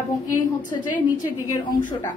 এবং এই হচ্ছে যে নিচের দিকের অংশটা।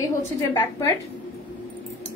এই হচ্ছে যে ব্যাক পার্ট,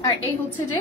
আর এই হচ্ছে যে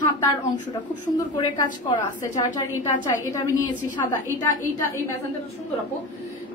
হাতার অংশটা। খুব সুন্দর করে কাজ করা আছে। যার যার এটা চাই, এটা আমি নিয়েছি সাদা। এটা এইটা এই ম্যাজেন্টাটা সুন্দর আপু।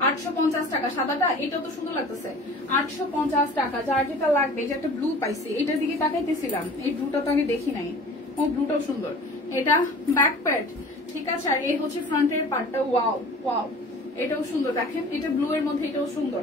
850 টাকা। সাদাটা এটাও তো সুন্দর লাগতেছে। 850 টাকা। যার যেটা লাগবে। যে একটা ব্লু পাইছি, এটার দিকে তাকাইতেছিলাম, এই ব্লুটা তো আগে দেখি নাই। ও ব্লুটাও সুন্দর। এটা ব্যাক প্যাড, ঠিক আছে। আর এই হচ্ছে ফ্রন্টের পার্টটা। ওয়াও ওয়াও, এটাও সুন্দর, দেখেন এটা ব্লু এর মধ্যে, এটাও সুন্দর,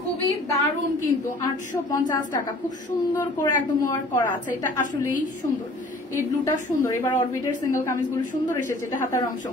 খুবই দারুণ কিন্তু। 850 টাকা, খুব সুন্দর করে একদম ওয়ার্ক করা আছে, এটা আসলেই সুন্দর। এই ব্লুটা সুন্দর। এবার অরবিটের সিঙ্গেল কামিজ গুলো সুন্দর এসেছে, এটা হাতার অংশ।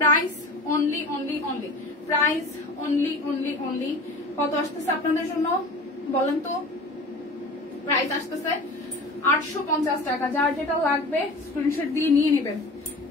Price only only only, price only only only কত আসতেছে আপনাদের জন্য বলেন তো? প্রাইস আসতেছে 850 টাকা। যার যেটা লাগবে স্ক্রিনশট দিয়ে নিয়ে নেবেন,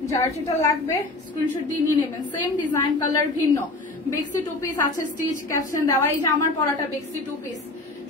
যার যেটা লাগবে স্ক্রিনশট দিয়ে নিয়ে নেবেন। সেম ডিজাইন, কালার ভিন্ন। বেক্সি টু পিস আছে, স্টিচ ক্যাপশন দেওয়া। এই যে আমার পরাটা বেক্সি টু পিস,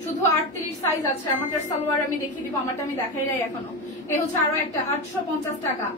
শুধু 38 সাইজ আছে। আমারটার সালোয়ার আমি দেখিয়ে দিব, আমারটা আমি দেখাই নাই এখনো। এই হচ্ছে আরো একটা 850 টাকা।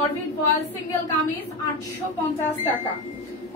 অরবিট বয়েল সিঙ্গেল কামিজ 850 টাকা।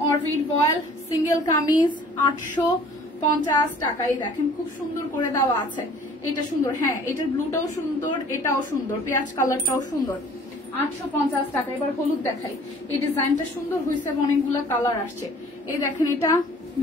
অরবিট বয়েল সিঙ্গেল কামিজ 850 টাকা। এই দেখেন খুব সুন্দর করে দেওয়া আছে, এটা সুন্দর। হ্যাঁ, এটার ব্লুটাও সুন্দর, এটাও সুন্দর, পেঁয়াজ কালারটাও সুন্দর। 850 টাকা। এবার হলুদ দেখাই। এই ডিজাইনটা সুন্দর হয়েছে, অনেকগুলো কালার আসছে। এই দেখেন এটা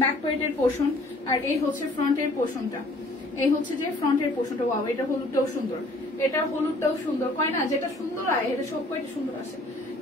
ব্যাক প্যাডের পোর্শন, আর এই হচ্ছে ফ্রন্টের পোর্শনটা। এই হচ্ছে যে ফ্রন্টের পোর্শনটা। ওয়াও, এটা হলুদটাও সুন্দর, এটা হলুদটাও সুন্দর। কয় না যেটা সুন্দর হয় এটা সব কয়টা সুন্দর আসে,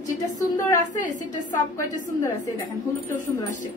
যেটা সুন্দর আছে সেটা সব কয়টা সুন্দর আছে। দেখেন হলুদটাও সুন্দর আসছে।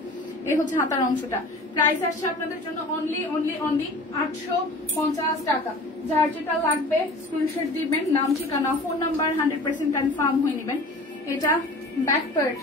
এই হচ্ছে হাতার অংশটা। প্রাইস আসছে আপনাদের জন্য অনলি অনলি অনলি 850 টাকা। যার যেটা লাগবে স্ক্রিনশট দিবেন, নাম ঠিকানা ফোন নাম্বার 100% কনফার্ম হয়ে নেবেন। এটা ব্যাক পার্ট,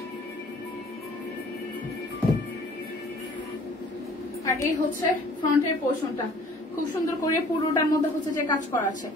আর এই হচ্ছে ফ্রন্টের পোর্শনটা। খুব সুন্দর করে পুরোটার মধ্যে হচ্ছে যে কাজ করা আছে,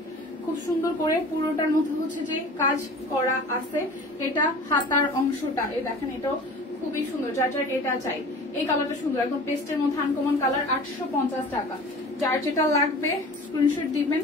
খুব সুন্দর করে পুরোটার মধ্যে হচ্ছে যে কাজ করা আছে। এটা হাতার অংশটা। এই দেখেন এটাও খুবই সুন্দর, যার যার এটা চাই। এই কালারটা সুন্দর, একদম পেস্টের মধ্যে আনকমন কালার। 850 টাকা। যার যেটা লাগবে স্ক্রিনশট দিবেন,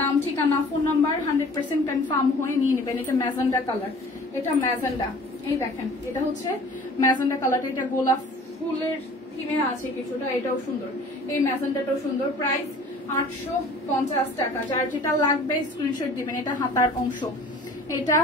নাম ঠিকানা ফোন নাম্বার 100% কনফার্ম হয়ে নিয়ে নেবেন। এটা ম্যাজেন্ডা কালার, এটা ম্যাজেন্ডা। এই দেখেন এটা হচ্ছে ম্যাজেন্ডা কালার, এটা গোলাপ ফুলের থিমে আছে কিছুটা, এটাও সুন্দর। এই ম্যাজেন্ডাটাও সুন্দর। প্রাইস 850 টাকা। যার যেটা লাগবে স্ক্রিনশট দিবেন। এটা হাতার অংশ, এটা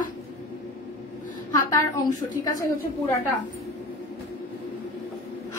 হাতার অংশ, ঠিক আছে। হচ্ছে পুরাটা।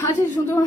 আচ্ছা সুন্দর।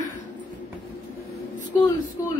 স্কুল স্কুল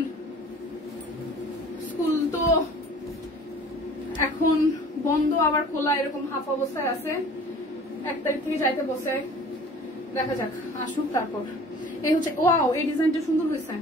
স্কুল তো এখন বন্ধ আবার খোলা, এরকম হাফ অবস্থায় আছে। 1 তারিখ থেকে যাইতে বসে, দেখা যাক আসুক তারপর। এই হচ্ছে ওয়াও, এই ডিজাইনটা সুন্দর হয়েছে,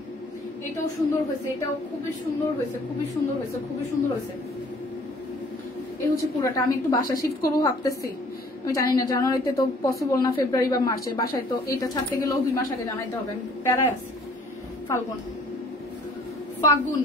এটাও সুন্দর হয়েছে, এটাও খুবই সুন্দর হয়েছে, খুবই সুন্দর হয়েছে, খুবই সুন্দর হয়েছে। এই হচ্ছে পুরোটা। আমি একটু বাসা শিফট করবো ভাবতেছি, আমি জানি না জানুয়ারিতে তো পসিবল না, ফেব্রুয়ারি বা মার্চে। বাসায় তো এটা ছাড়তে গেলেও 2 মাস আগে জানাইতে হবে, আমি প্যারায় আছি। ফাল্গুন ফাগুন।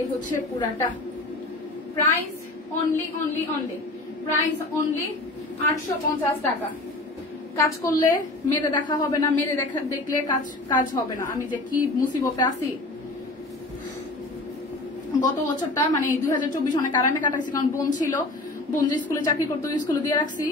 এই হচ্ছে পুরাটা। Price only only only, price only 850 টাকা। কাজ করলে মেরে দেখা হবে না, মেরে দেখলে কাজ হবে না। আমি যে কি মুসিবতে আছি। গত বছরটা মানে 2024 অনেক আরামে কাটাইছি, কারণ বোন ছিল, বোন যে স্কুলে চাকরি করতো স্কুলে দিয়ে রাখছি।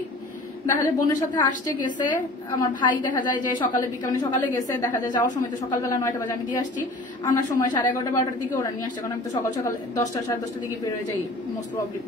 দেখা যায় বোনের সাথে আসছে গেছে, আমার ভাই দেখা যায় যে সকালে বিকালে সকালে গেছে, দেখা যায় যাওয়ার সময় তো সকালবেলা 9টা বাজে আমি দিয়ে আসছি, আনার সময় 11:30 12টার দিকে ওরা নিয়ে আসছে, কারণ আমি তো সকাল সকাল 10টা 10:30টার দিকে বেরোয় যাই মোস্ট প্রবলি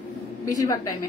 বেশিরভাগ টাইমে।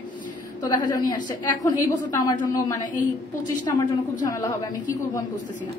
তো দেখা যায় নিয়ে আসছে। এখন এই বছরটা আমার জন্য মানে এই 25টা আমার জন্য খুব ঝামেলা হবে, আমি কি করবো আমি বুঝতেছি না।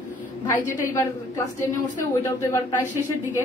ভাই যেটা এবার ক্লাস 10-এ উঠছে ওইটাও তো এবার প্রায় শেষের দিকে,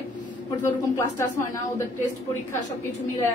ওর তো ওরকম ক্লাস টাস হয় না, ওদের টেস্ট পরীক্ষা সবকিছু মিলে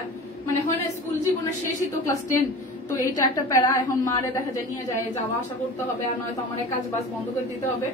মানে হয় না, স্কুল জীবনের শেষই তো ক্লাস 10। তো এইটা একটা প্যারা। এখন মারে দেখা যায় নিয়ে যায়, যাওয়া আসা করতে হবে, আর নয়তো আমার কাজ বাজ বন্ধ করে দিতে হবে।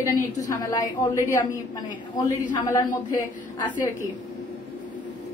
এটা নিয়ে একটু ঝামেলায় অলরেডি আমি মানে অলরেডি ঝামেলার মধ্যে আছি আর কি।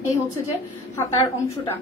এই হচ্ছে যে হাতার অংশটা,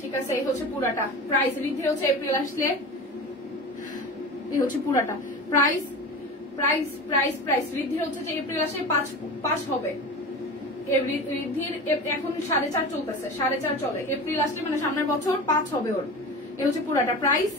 ঠিক আছে। এই হচ্ছে পুরাটা। প্রাইস ঋদ্ধি হচ্ছে এপ্রিল আসলে, এই হচ্ছে পুরাটা। প্রাইস প্রাইস প্রাইস প্রাইস ঋদ্ধির হচ্ছে যে এপ্রিল আসে 5 হবে। ঋদ্ধির এখন 4.5 চলতেছে, 4.5 চলে। এপ্রিল আসলে মানে সামনের বছর 5 হবে ওর। এই হচ্ছে পুরাটা। প্রাইস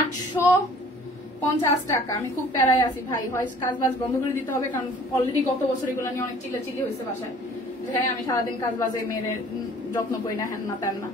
850 টাকা। আমি খুব প্যারায় আছি ভাই, হয় কাজ বাজ বন্ধ করে দিতে হবে, কারণ অলরেডি গত বছর এগুলো নিয়ে অনেক চিল্লাচিল্লি হয়েছে বাসায়। হ্যাঁ আমি সারাদিন কাজ বাজে মেয়ের যত্ন করি না, হ্যান না তেন না।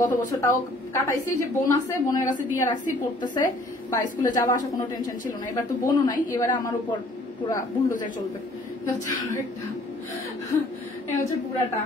গত বছর তাও কাটাইছি যে বোন আছে, বোনের কাছে দিয়ে রাখছি, পড়তেছে বা স্কুলে যাওয়া আসা কোনো টেনশন ছিল না। এবার তো বোনও নাই, এবারে আমার উপর পুরা বুলডোজার চলবে। এই হচ্ছে পুরাটা।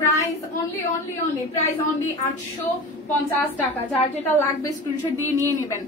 Price only only only, price only 850 টাকা। যার যেটা লাগবে স্ক্রিনশট দিয়ে নিয়ে নেবেন।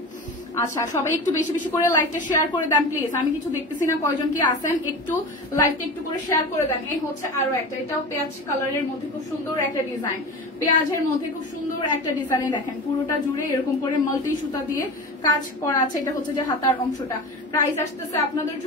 আচ্ছা সবাই একটু বেশি বেশি করে লাইভটা শেয়ার করে দেন প্লিজ, আমি কিছু দেখতেছি না কয়জন কি আছেন, একটু লাইভটা একটু করে শেয়ার করে দেন। এই হচ্ছে আরো একটা, এটাও পেঁয়াজ কালারের মধ্যে খুব সুন্দর একটা ডিজাইন, পেঁয়াজের মধ্যে খুব সুন্দর একটা ডিজাইন, দেখেন পুরোটা জুড়ে এরকম করে মাল্টি সুতা দিয়ে কাজ করা আছে। এটা হচ্ছে যে হাতার অংশটা, প্রাইস আসতেছে আপনাদের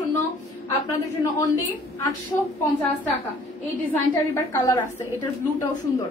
জন্য অনলি 850 টাকা। এই ডিজাইনটার এবার কালার আছে, এটার ব্লুটাও সুন্দর,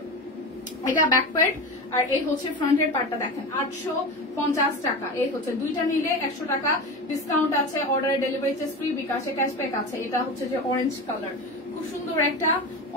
এটা ব্যাক পার্ট আর এই হচ্ছে ফ্রন্টের পার্টটা দেখেন 850 টাকা। এই হচ্ছে দুইটা নিলে 100 টাকা ডিসকাউন্ট আছে, অর্ডারে ডেলিভারি চার্জ ফ্রি, বিকাশে ক্যাশব্যাক আছে। এটা হচ্ছে যে অরেঞ্জ কালার, খুব সুন্দর একটা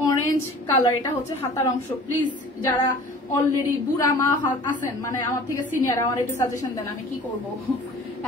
অরেঞ্জ কালার। এটা হচ্ছে হাতার অংশ। প্লিজ যারা অলরেডি বুড়া মা আছেন, মানে আমার থেকে সিনিয়র, আমার একটু সাজেশন দেন, আমি কি করব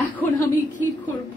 এখন, আমি কি করব,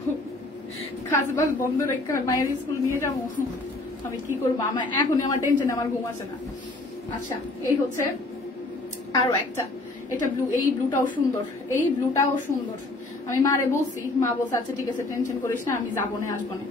কাজ বাজ বন্ধ রেখে মায়ের স্কুল নিয়ে যাবো, আমি কি করবো, আমার এখনই আমার টেনশন, আমার ঘুম আসে না। আচ্ছা এই হচ্ছে আরো একটা, এটা ব্লু, এই ব্লুটাও সুন্দর, এই ব্লুটাও সুন্দর। আমি মারে বলছি, মা বলছে আচ্ছা ঠিক আছে টেনশন করিস না, আমি যাবো না আসবো না,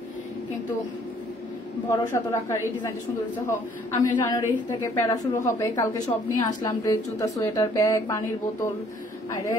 কিন্তু ভরসা তো রাখার। এই ডিজাইনটা সুন্দর হচ্ছে। আমিও জানুয়ারি থেকে প্যারা শুরু হবে, কালকে সব নিয়ে আসলাম, ড্রেস, জুতা, সোয়েটার, ব্যাগ, পানির বোতল। আরে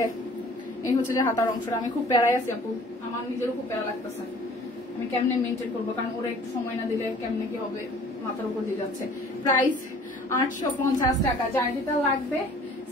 এই হচ্ছে যে হাতার অংশটা, আমি খুব প্যারাই আছি আপু, আমার নিজেরও খুব প্যারা লাগতেছে, আমি কেমনে মেনটেন করবো, কারণ ওরা একটু সময় না দিলে কেমনে কি হবে, মাথার উপর দিয়ে যাচ্ছে। প্রাইস 850 টাকা। যার যেটা লাগবে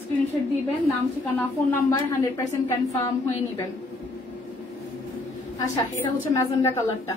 স্ক্রিনশট দিবেন, নাম, ঠিকানা, ফোন নাম্বার 100% কনফার্ম হয়ে নিবেন। আচ্ছা এটা হচ্ছে ম্যাজেন্ডা কালারটা,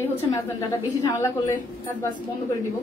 এই হচ্ছে ম্যাজেন্ডাটা। বেশি ঝামেলা করলে কাজ বাজ বন্ধ করে দিব,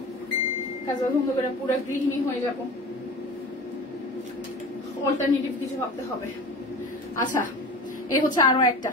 কাজ বাজ বন্ধ করে পুরো গৃহিণী হয়ে যাবো, অল্টারনেটিভ কিছু ভাবতে হবে। আচ্ছা এই হচ্ছে আরো একটা,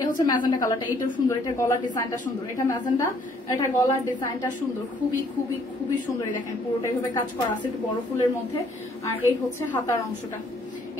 এই হচ্ছে ম্যাজেন্ডা কালারটা, এটাও সুন্দর, এটা গলার ডিজাইনটা সুন্দর, এটা ম্যাজেন্ডা, এটা গলার ডিজাইনটা সুন্দর, খুবই খুবই খুবই সুন্দর। দেখেন পুরোটা এইভাবে কাজ করা আছে একটু বড় ফুলের মধ্যে। আর এই হচ্ছে হাতার অংশটা,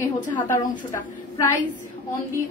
এই হচ্ছে হাতার অংশটা। প্রাইস অনলি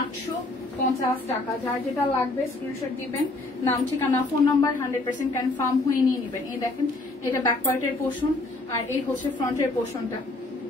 850 টাকা। যার যেটা লাগবে স্ক্রিনশট দিবেন, নাম, ঠিকানা, ফোন নাম্বার 100% কনফার্ম হয়ে নিয়ে নেবেন। এই দেখেন এটা ব্যাক পার্টের পোর্শন, আর এই হচ্ছে ফ্রন্টের পোর্শনটা,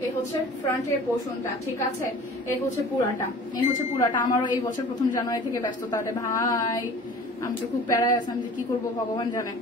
এই হচ্ছে ফ্রন্টের পোর্শনটা, ঠিক আছে। এই হচ্ছে পুরাটা, এই হচ্ছে পুরাটা। আমারও এই বছর 1 জানুয়ারি থেকে ব্যস্ততা, ভাই আমি তো খুব প্যারায় আসলাম যে কি করবো ভগবান জানে।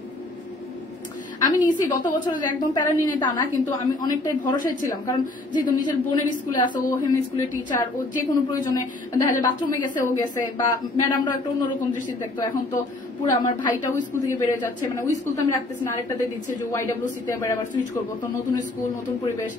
আমি নিয়েছি গত বছর, একদম প্যারা নিয়ে তা না, কিন্তু আমি অনেকটাই ভরসায় ছিলাম, কারণ যেহেতু নিজের বোনের স্কুলে আছে, ও হেম স্কুলের টিচার, ও যে কোনো প্রয়োজনে দেখা যায় বাথরুমে গেছে, ও গেছে, বা ম্যাডামরা একটা অন্যরকম দৃষ্টি দেখতো। এখন তো পুরো আমার ভাইটাও স্কুল থেকে বেড়ে যাচ্ছে, মানে ওই স্কুল তো আমি রাখতেছি না, আরেকটাতে দিচ্ছে যে YWC তে আবার সুইচ করবো, তো নতুন স্কুল, নতুন পরিবেশ।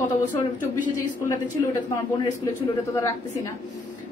গত বছর 24-এ যে স্কুলটাতে ছিল ওটা তো আমার বোনের স্কুলে ছিল, ওটা তো রাখতেছি না।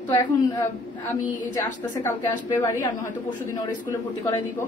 তো এখন আমি এই যে আসতেছে, কালকে আসবে বাড়ি, আমি হয়তো পরশুদিন ওর স্কুলে ভর্তি করাই দিব।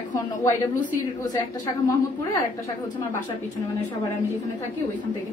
এখন YWCর হচ্ছে একটা শাখা মোহাম্মদপুরে, আর একটা শাখা হচ্ছে আমার বাসার পিছনে, মানে সবার আমি যেখানে থাকি ওইখান থেকে,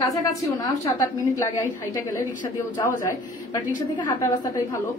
কাছাকাছিও না, 7-8 মিনিট লাগে হাইটা গেলে, রিক্সা দিয়েও যাওয়া যায়, বাট রিক্সা থেকে হাঁটার রাস্তাটাই ভালো।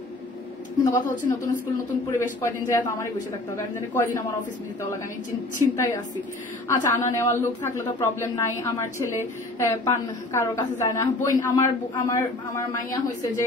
কিন্তু কথা হচ্ছে নতুন স্কুল, নতুন পরিবেশ, কয়দিন যায় তো আমারই বসে থাকতে হবে, আমি জানি কয়দিন আমার অফিস নিতে লাগে, আমি চিন্তায় আছি। আচ্ছা আনা নেওয়ার লোক থাকলে তো প্রবলেম নাই, আমার ছেলে পান কারোর কাছে যায় না। বই আমার মাইয়া হয়েছে যে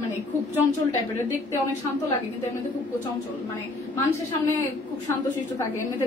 মানে খুব চঞ্চল টাইপের, দেখতে অনেক শান্ত লাগে কিন্তু এমনিতে খুব চঞ্চল, মানে মানুষের সামনে খুব শান্তশিষ্ট থাকে, এমনিতে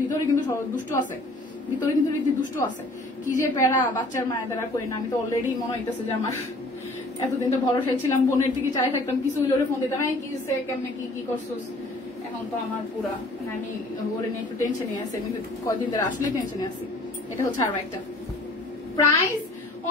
ভিতরে কিন্তু দুষ্ট আছে, ভিতরে কিন্তু রীতি দুষ্ট আছে। কি যে প্যারা বাচ্চার মায়েদের আর করি না, আমি তো অলরেডি মনে হইতেছে যে আমার এতদিন তো ভরসায় ছিলাম, বোনের থেকে চাই থাকতাম, কিছু হইলে ফোন দিতাম, কি কেমনে কি করছোস। এখন তো আমার পুরা মানে আমি ওরে নিয়ে একটু টেনশনে আছি, আমি কয়দিন ধরে আসলে টেনশনে আছি। এটা হচ্ছে আরো একটা। প্রাইস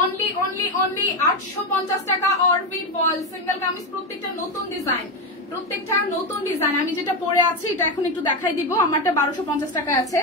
অনলি 850 টাকা। অরবিট বল সিঙ্গেল কামিজ, প্রত্যেকটা নতুন ডিজাইন, প্রত্যেকটা নতুন ডিজাইন। আমি যেটা পরে আছি এটা এখন একটু দেখাই দিব, আমারটা 1250 টাকা আছে।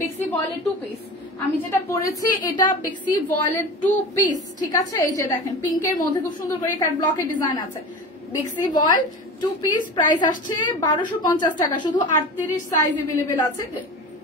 বেক্সি বয়েলের 2 পিস আমি যেটা পরেছি, এটা বেক্সি ভয়েলের 2 পিস, ঠিক আছে। এই যে দেখেন পিঙ্কের মধ্যে খুব সুন্দর করে কাট ব্লকের ডিজাইন আছে, বেক্সি ভয়েল 2 পিস, প্রাইস আসছে 1250 টাকা। শুধু 38 সাইজ এভেলেবেল আছে,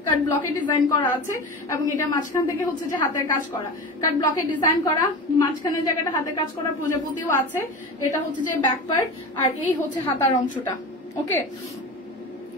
কাট ব্লকের ডিজাইন করা আছে, এবং এটা মাঝখান থেকে হচ্ছে যে হাতের কাজ করা, কাট ব্লকের ডিজাইন করা, মাঝখানের জায়গাটা হাতের কাজ করা, প্রজাপতিও আছে। এটা হচ্ছে যে ব্যাক পার্ট, আর এই হচ্ছে হাতার অংশটা। ওকে,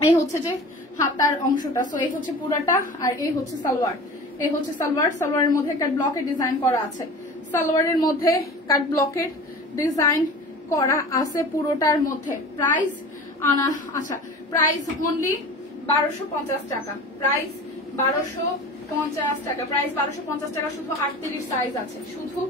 এই হচ্ছে যে হাতার অংশটা। সো এই হচ্ছে পুরাটা, আর এই হচ্ছে সালোয়ার, এই হচ্ছে সালোয়ার। সালোয়ারের মধ্যে কাট ব্লকের ডিজাইন করা আছে, সালোয়ারের মধ্যে কাট ব্লকের ডিজাইন করা আছে পুরোটার মধ্যে। প্রাইস আচ্ছা প্রাইস অনলি 1250 টাকা, প্রাইস 1250 টাকা, প্রাইস 1250 টাকা। শুধু 38 সাইজ আছে, শুধু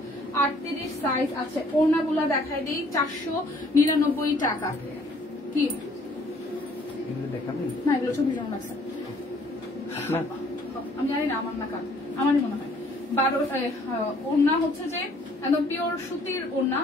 38 সাইজ আছে। ওড়নাগুলা দেখাই দিই, 499 টাকা। কি না এগুলো 24 জন লাগছে, আমি জানি না, আমার না কার, আমারই মনে হয়। ওড়না হচ্ছে যে একদম পিওর সুতির ওড়না,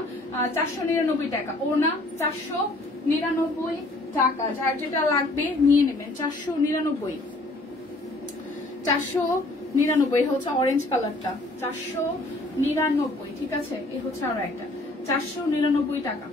499 টাকা ওড়না, 499 টাকা। যার যেটা লাগবে নিয়ে নেবেন। 499 হচ্ছে অরেঞ্জ কালারটা, 499। ঠিক আছে, এই হচ্ছে আরো একটা 499 টাকা,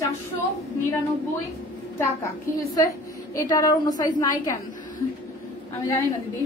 499 টাকা। কি হয়েছে, এটার আর অন্য সাইজ নাই কেন আমি জানি না দিদি,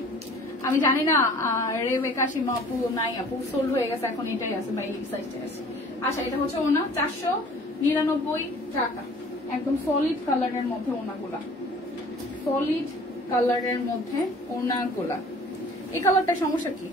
আমি জানি না। রেবেকা সীমা আপু নাই, আপু সোল্ড হয়ে গেছে, এখন এটাই আছে বা এই সাইজটাই আছে। আচ্ছা, এটা হচ্ছে ওনা 499 টাকা। একদম সলিড কালারের মধ্যে ওনাগুলা, সলিড কালারের মধ্যে ওনাগুলা। এই কালারটা সমস্যা কি?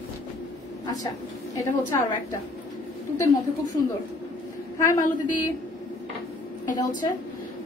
আচ্ছা, এটা হচ্ছে আরো একটা তুতের মধ্যে খুব সুন্দর। হ্যাঁ মালু দিদি, এটা হচ্ছে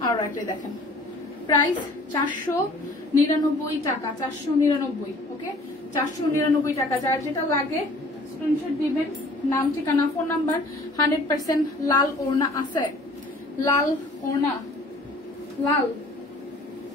আরো একটা, দেখেন প্রাইস 499 টাকা, 499। ওকে, 499 টাকা। যার যেটা লাগে স্ক্রিনশট দিবেন, নাম ঠিকানা ফোন নাম্বার। 100% লাল ওড়না আছে, লাল ওড়না, লাল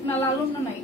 না, লাল ওড়না নাই।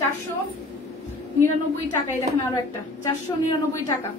499 টাকায় দেখেন আরো একটা 499 টাকা।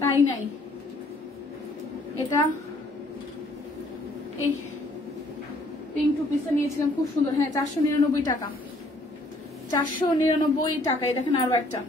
তাই নাই, এটা এই পিঙ্ক টু পিসে নিয়েছিলাম, খুব সুন্দর। হ্যাঁ, 499 টাকা, 499 টাকায় দেখেন আরো একটা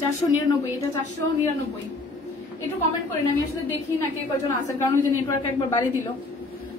499। এটা 499। একটু কমেন্ট করেন, আমি আসলে দেখি না কে কয়জন আছেন, কারণ ওই যে নেটওয়ার্ক একবার বাড়িয়ে দিল।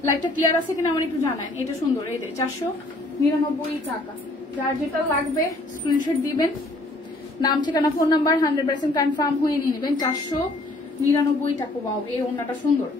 লাইটটা ক্লিয়ার আছে কিনা আমার একটু জানান। এটা সুন্দর, এই যে 499 টাকা। যার যেটা লাগবে স্ক্রিনশট দিবেন, নাম ঠিকানা ফোন নাম্বার 100% কনফার্ম হয়ে নিয়ে নেবেন। 499 টাকা। বাও, এই ওড়নাটা সুন্দর,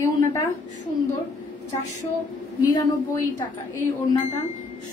এই ওড়নাটা সুন্দর, 499 টাকা। এই ওড়নাটা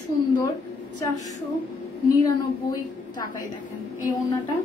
সুন্দর, 499 টাকায় দেখেন এই ওড়নাটা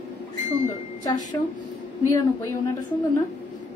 সুন্দর, 499। এই ওড়নাটা সুন্দর না?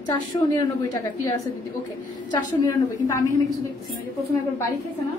499 টাকা। ক্লিয়ার আছে দিদি? ওকে, 499। কিন্তু আমি এখানে কিছু দেখতেছি না, যে প্রথমে একবার বাড়ি খেয়েছে না,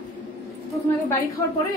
প্রথমে একবার বাড়ি খাওয়ার পরে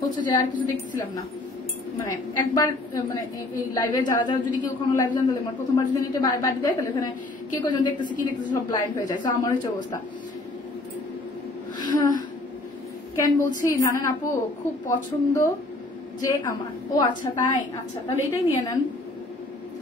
হচ্ছে যে আর কিছু দেখতেছিলাম না। মানে একবার মানে এই লাইভে যারা যারা যদি কেউ কোনো লাইভে যান, তাহলে আমার প্রথমবার যদি নেটে বাড়ি দেয়, তাহলে এখানে কে কজন দেখতেছে কি দেখতেছে সব ব্লাইন্ড হয়ে যায়। তো আমার হচ্ছে অবস্থা। কেন বলছি জানেন আপু, খুব পছন্দ যে আমার। ও আচ্ছা, তাই? আচ্ছা, তাহলে এটাই নিয়ে নেন।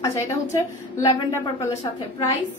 আচ্ছা, এটা হচ্ছে ল্যাভেন্ডার পার্পলের সাথে। প্রাইস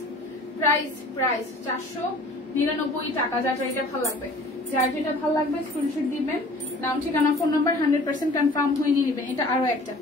প্রাইস প্রাইস 499 টাকা। যার এটা ভালো লাগবে, যার যেটা ভালো লাগবে স্ক্রিনশট দিবেন, নাম ঠিকানা ফোন নাম্বার 100% কনফার্ম হয়ে নিয়ে নেবেন। এটা আরো একটা,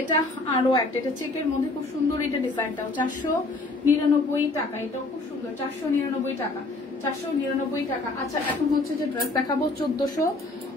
এটা আরো একটা, এটা চেকের মধ্যে খুব সুন্দর। এটা ডিজাইনটাও 499 টাকা। এটাও খুব সুন্দর, 499 টাকা, 499 টাকা। আচ্ছা, এখন হচ্ছে যে ড্রেস দেখাবো 1400,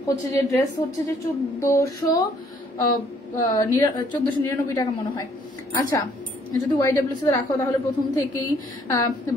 হচ্ছে যে ড্রেস হচ্ছে যে 1499 টাকা মনে হয়। আচ্ছা, যদি ওয়াইডব্লিউসি তে রাখো তাহলে প্রথম থেকেই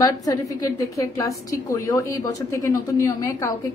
বার্থ সার্টিফিকেট দেখে ক্লাস ঠিক করিও। এই বছর থেকে নতুন নিয়মে কাউকে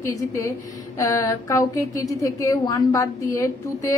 কেজি থেকে 1 বাদ দিয়ে 2তে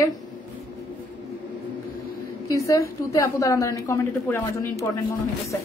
কিসে 2তে আপু দাঁড়ান কমেন্ট একটু পড়ে আমার জন্য ইম্পর্টেন্ট মনে হয়েছে।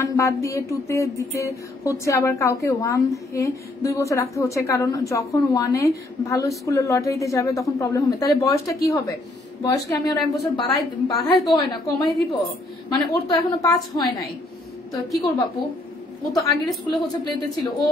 1 বাদ দিয়ে 2তে দিতে হচ্ছে, আবার কাউকে 1 এ 2 বছর রাখতে হচ্ছে, কারণ যখন 1 এ ভালো স্কুলের লটারিতে যাবে তখন প্রবলেম হবে। তাহলে বয়সটা কি হবে? বয়সকে আমি আর 1 বছর বাড়াই তো হয় না, কমাই দিব। মানে ওর তো এখনো 5 হয় নাই, তো কি করবো আপু? ও তো আগের স্কুলে হচ্ছে প্লেতে ছিল, ও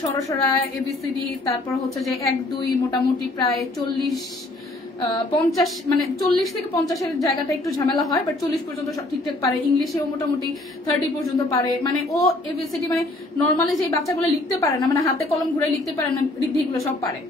সরসরা এবিসিডি, তারপর হচ্ছে যে 1 2 মোটামুটি প্রায় 40-50, মানে 40 থেকে 50-এর জায়গাটা একটু ঝামেলা হয়, বাট 40 পর্যন্ত ঠিকঠাক পারে। ইংলিশেও মোটামুটি 30 পর্যন্ত পারে। মানে ও এবিসিডি মানে নর্মালি যে বাচ্চাগুলো লিখতে পারে না, মানে হাতে কলম ঘুরে লিখতে পারে না, এগুলো সব পারে।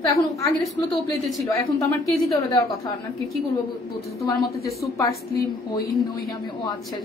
তো এখন আগের স্কুলে তো ও প্লেতে ছিল, এখন তো আমার কেজিতে ওরা দেওয়ার কথা না। কি করবো বলতেছে? তোমার মতে যে সুপার স্লিম হই নই আমি? ও আচ্ছা,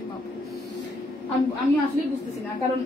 আমি আসলেই বুঝতেছি না, কারণ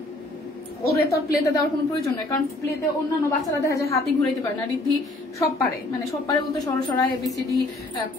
ওরে তো প্লেতে দেওয়ার কোনো প্রয়োজন নাই, কারণ প্লেতে অন্যান্য বাচ্চারা দেখা যায় হাতে ঘুরাইতে পারে না, রিদ্ধি সব পারে। মানে সব পারে বলতে সরসরা এবিসিডি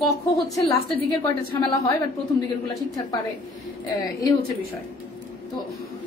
কখ হচ্ছে লাস্টের দিকের কয়টা ঝামেলা হয়, বাট প্রথম দিকের গুলা ঠিকঠাক পারে। এই হচ্ছে বিষয়। তো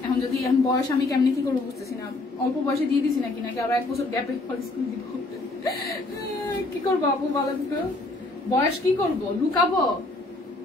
এখন যদি এখন বয়স আমি কেমনি কি করবো বুঝতেছি না। অল্প বয়সে দিয়ে দিছি নাকি আরো 1 বছর গ্যাপে স্কুল দিব? কি করবো আপু বলেন তো? বয়স কি করবো? লুকাবো?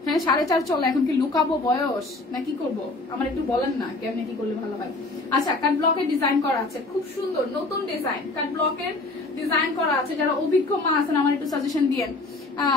হ্যাঁ, 4.5 চলে, এখন কি লুকাবো বয়স না কি করবো? আমার একটু বলেন না কেমনি কি করলে ভালো হয়। আচ্ছা, কাট ব্লকের ডিজাইন করা আছে, খুব সুন্দর নতুন ডিজাইন কাট ব্লকের ডিজাইন করা আছে। যারা অভিজ্ঞ মা আছেন আমার একটু সাজেশন দিয়েন।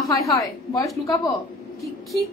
হয় বয়স লুকাবো?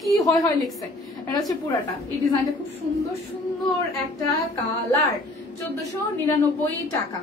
কি হয় লিখছে। এটা হচ্ছে পুরাটা। এই ডিজাইনটা খুব সুন্দর সুন্দর একটা কালার। 1499 টাকা,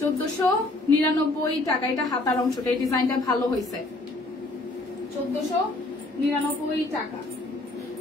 1499 টাকা। এটা হাতার অংশটা, এই ডিজাইনটা ভালো হয়েছে। 1499 টাকা,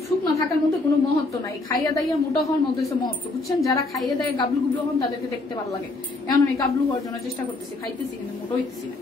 শুকনো থাকার মধ্যে কোনো মহত্ব নাই, খাইয়া দাইয়া মোটা হওয়ার মধ্যে মহত্ব, বুঝছেন? যারা খাইয়া দেয় গাবলু গুবলু হন তাদেরকে দেখতে ভালো লাগে। এখন আমি গাবলু হওয়ার জন্য চেষ্টা করতেছি, খাইতেছি কিন্তু মোটা হইতেছি না।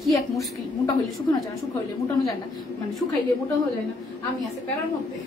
কি এক মুশকিল, মোটা হইলে শুকানো যায় না, শুকা হইলে মোটানো যায় না, মানে শুকাইলে মোটা হওয়া যায় না। আমি আছে প্যারার মধ্যে।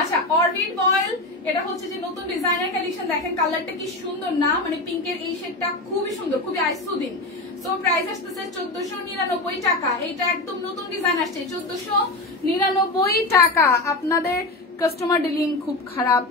আচ্ছা, অর্কিড বয়েল, এটা হচ্ছে যে নতুন ডিজাইনার কালেকশন। দেখেন কালারটা কি সুন্দর না, মানে পিঙ্কের এই শেডটা খুবই সুন্দর, খুবই আইসুদিন। সো প্রাইস আসতেছে 1499 টাকা। এটা একদম নতুন ডিজাইন আসছে, 1499 টাকা। আপনাদের কাস্টমার ডিলিং খুব খারাপ,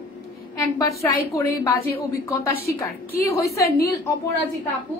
একবার ট্রাই করে বাজে অভিজ্ঞতা শিকার। কি হয়েছে নীল অপরাজিতা আপু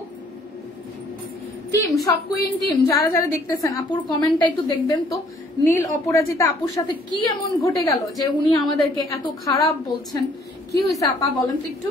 টিম, সব কুইন টিম যারা যারা দেখতেছেন, আপুর কমেন্টটা একটু দেখবেন তো। নীল অপরাজিতা আপুর সাথে কি এমন ঘটে গেল যে উনি আমাদেরকে এত খারাপ বলছেন? কি হয়েছে আপা বলেন তো একটু।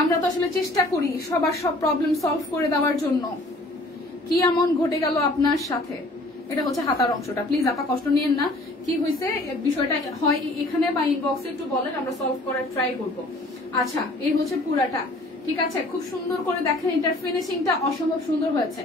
আমরা তো আসলে চেষ্টা করি সবার সব প্রবলেম সলভ করে দেওয়ার জন্য। কি এমন ঘটে গেল আপনার সাথে? এটা হচ্ছে হাতার অংশটা, প্লিজ আপা কষ্ট নিয়েন না। কি হয়েছে বিষয়টা হয় এখানে বা ইনবক্সে একটু বলেন, আমরা সলভ করার ট্রাই করব। আচ্ছা, এই হচ্ছে পুরাটা, ঠিক আছে? খুব সুন্দর করে দেখেন, এটার ফিনিশিংটা অসম্ভব সুন্দর হয়েছে।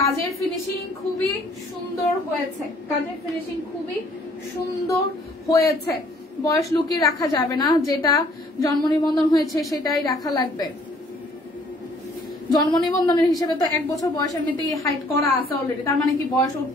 কাজের ফিনিশিং খুবই সুন্দর হয়েছে, কাজের ফিনিশিং খুবই সুন্দর হয়েছে। বয়স লুকিয়ে রাখা যাবে না, যেটা জন্ম নিবন্ধন হয়েছে সেটাই রাখা লাগবে। জন্ম নিবন্ধনের হিসেবে তো 1 বছর বয়স এমনিতেই হাইট করা আছে অলরেডি, তার মানে কি বয়স ওর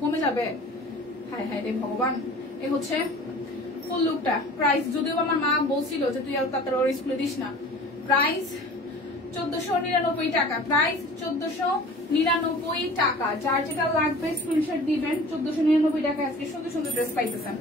কমে যাবে? হায় হায় রে ভগবান। এই হচ্ছে ফুল লুকটা। প্রাইস যদিও আমার মা বলছিল যে তুই তাড়াতাড়ি ওর স্কুলে দিস না। প্রাইস 1499 টাকা, প্রাইস 1499 টাকা। যার যেটা লাগবে স্ক্রিনশট দিবেন। 1499 টাকায় আজকে সুন্দর সুন্দর ড্রেস পাইতেছেন।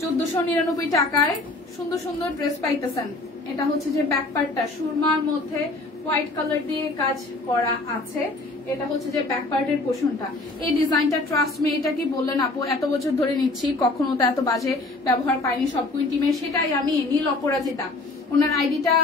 1499 টাকায় সুন্দর সুন্দর ড্রেস পাইতেছেন। এটা হচ্ছে যে ব্যাক পার্টটা সুরমার মধ্যে হোয়াইট কালার দিয়ে কাজ করা আছে। এটা হচ্ছে যে ব্যাক পার্টের পোর্শনটা। এই ডিজাইনটা ট্রাস্ট মি, এটা কি বললেন আপু, এত বছর ধরে নিচ্ছি, কখনো তো এত বাজে ব্যবহার পাইনি সব কুইন টিমের। সেটাই আমি নীল অপরাজিতা, ওনার আইডিটা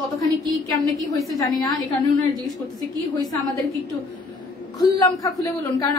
কতখানি কি কেমনে কি হয়েছে জানি না, এই কারণে ওনারা জিজ্ঞেস করতেছে কি হয়েছে, আমাদেরকে একটু খুললাম খা খুলে বলুন। কারণ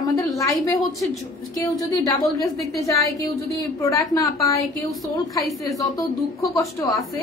আমাদের লাইভে হচ্ছে কেউ যদি ডাবল ড্রেস দেখতে যায়, কেউ যদি প্রোডাক্ট না পায়, কেউ সোল খাইছে, যত দুঃখ কষ্ট আছে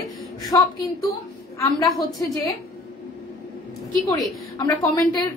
সব কিন্তু আমরা হচ্ছে যে কি করি, আমরা কমেন্টের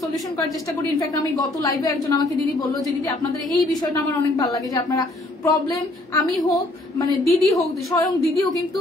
সলিউশন করার চেষ্টা করি। ইনফ্যাক্ট আমি গত লাইভে একজন আমাকে দিদি বললো যে দিদি আপনাদের এই বিষয়টা আমার অনেক ভালো লাগে, যে আপনারা প্রবলেম আমি হোক মানে দিদি হোক, স্বয়ং দিদিও কিন্তু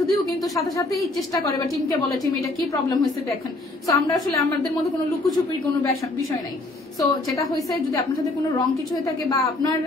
দিদিও কিন্তু সাথে সাথেই চেষ্টা করে বা টিমকে বলে টিম এটা কি প্রবলেম হয়েছে দেখেন। সো আমরা আসলে আমাদের মধ্যে কোনো লুকুচুপির কোনো বিষয় নাই। সো যেটা হয়েছে যদি আপনার সাথে কোনো রং কিছু হয়ে থাকে বা আপনার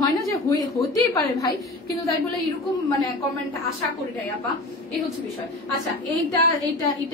হয় না যে হতেই পারে ভাই, কিন্তু তাই বলে এরকম মানে কমেন্ট আশা করি নাই আপা, এই হচ্ছে বিষয়। আচ্ছা, এইটা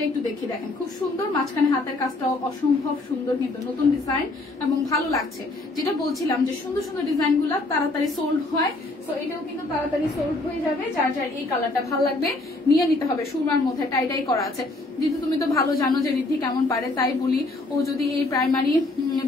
একটু দেখি, দেখেন খুব সুন্দর, মাঝখানে হাতের কাজটাও অসম্ভব সুন্দর, কিন্তু নতুন ডিজাইন এবং ভালো লাগছে। যেটা বলছিলাম যে সুন্দর সুন্দর ডিজাইন গুলা তাড়াতাড়ি সোল্ড হয়। সো এটাও কিন্তু তাড়াতাড়ি সোল্ড হয়ে যাবে। যার যার এই কালারটা ভালো লাগবে নিয়ে নিতে হবে। সুরমার মধ্যে টাই করা আছে। যেহেতু তুমি তো ভালো জানো যে রিদ্ধি কেমন পারে, তাই বলি ও যদি এই প্রাইমারি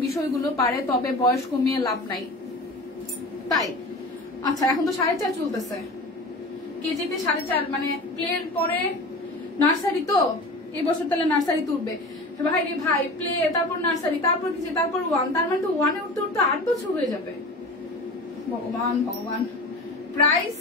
বিষয়গুলো পারে তবে বয়স কমিয়ে লাভ নাই, তাই। আচ্ছা, এখন তো 4.5 চলতেছে, কেজিতে 4.5, মানে প্লের পরে নার্সারি, তো এই বছর তাহলে নার্সারি তুলবে ভাই রে ভাই। প্লে, তারপর নার্সারি, তারপর কিছু, তারপর 1, তার মানে তো 1 এ উঠতে উঠতে 8 বছর হয়ে যাবে। ভগবান ভগবান। প্রাইস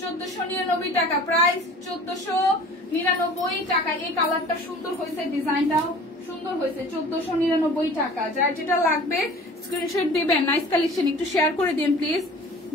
1499 টাকা, প্রাইস 1499 টাকা। এই কালারটা সুন্দর হয়েছে, ডিজাইনটাও সুন্দর হয়েছে। 1499 টাকা। যার যেটা লাগবে স্ক্রিনশট দিবেন। নাইস কালেকশন, একটু শেয়ার করে দিন প্লিজ।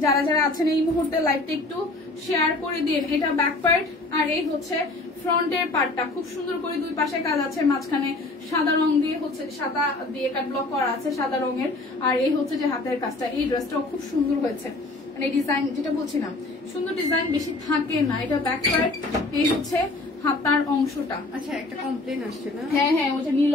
যারা যারা আছেন এই মুহূর্তে লাইভটা একটু শেয়ার করে দিন। এটা ব্যাক পার্ট আর এই হচ্ছে ফ্রন্টের পার্টটা। খুব সুন্দর করে দুই পাশে কাজ আছে, মাঝখানে সাদা রং দিয়ে হচ্ছে সাদা দিয়ে কাট ব্লক করা আছে সাদা রঙের। আর এই হচ্ছে যে হাতের কাজটা, এই ড্রেসটাও খুব সুন্দর হয়েছে। মানে ডিজাইন যেটা বলছিলাম, সুন্দর ডিজাইন বেশি থাকে না। এটা ব্যাক পার্ট, এই হচ্ছে হাতার অংশটা। আচ্ছা, একটা কমপ্লেন আসছে না? হ্যাঁ হ্যাঁ, ওটা নীল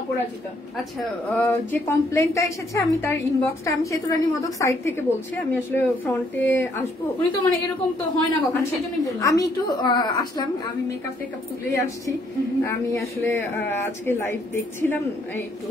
অপরাজিতা। আচ্ছা, যে কমপ্লেনটা এসেছে আমি তার ইনবক্সটা আমি সেতুরানী মদক সাইড থেকে বলছি। আমি আসলে ফ্রন্টে আসবো। উনি তো মানে এরকম তো হয় না কখনো, সেজন্যই বললাম। আমি একটু আসলাম, আমি মেকআপ টেকআপ তুলেই আসছি। আমি আসলে আজকে লাইভ দেখছিলাম একটু,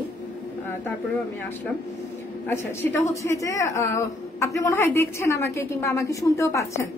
তারপরেও আমি আসলাম। আচ্ছা, সেটা হচ্ছে যে আপনি মনে হয় দেখছেন আমাকে, কিংবা আমাকে শুনতেও পাচ্ছেন।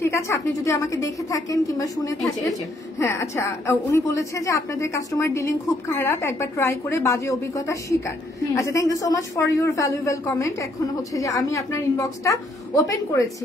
ঠিক আছে, আপনি যদি আমাকে দেখে থাকেন কিংবা শুনে থাকেন। হ্যাঁ, আচ্ছা, উনি বলেছে যে আপনাদের কাস্টমার ডিলিং খুব খারাপ, একবার ট্রাই করে বাজে অভিজ্ঞতা শিকার। আচ্ছা, thank you so much for your valuable comment. এখন হচ্ছে যে আমি আপনার ইনবক্সটা ওপেন করেছি,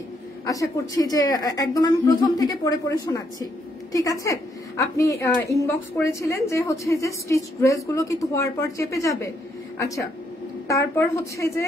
আশা করছি যে একদম আমি প্রথম থেকে পড়ে পড়ে শোনাচ্ছি। ঠিক আছে, আপনি ইনবক্স করেছিলেন যে হচ্ছে যে স্টিচ ড্রেসগুলো কি ধোয়ার পর চেপে যাবে। আচ্ছা, তারপর হচ্ছে যে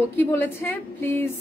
ও কি বলেছে প্লিজ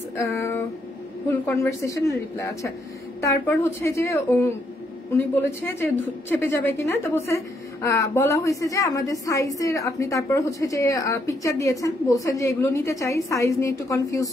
ফুল কনভারসেশন রিপ্লাই। আচ্ছা, তারপর হচ্ছে যে উনি বলেছে যে চেপে যাবে কিনা, তো বলছে বলা হয়েছে যে আমাদের সাইজের আপনি তারপর হচ্ছে যে পিকচার দিয়েছেন, বলছেন যে এগুলো নিতে চাই, সাইজ নিয়ে একটু কনফিউজ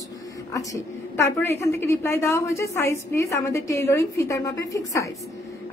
আছি। তারপরে এখান থেকে রিপ্লাই দেওয়া হয়েছে সাইজ প্লিজ, আমাদের টেইলরিং ফিতার মাপে ফিক্স সাইজ।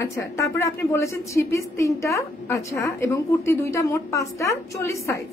আচ্ছা, তারপরে আপনি বলেছেন 3 পিস 3টা, আচ্ছা, এবং কুর্তি 2টা, মোট 5টা 40 সাইজ,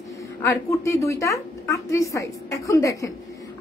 আর কুর্তি 2টা 38 সাইজ। এখন দেখেন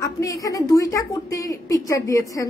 আপনি এখানে 2টা কুর্তি পিকচার দিয়েছেন,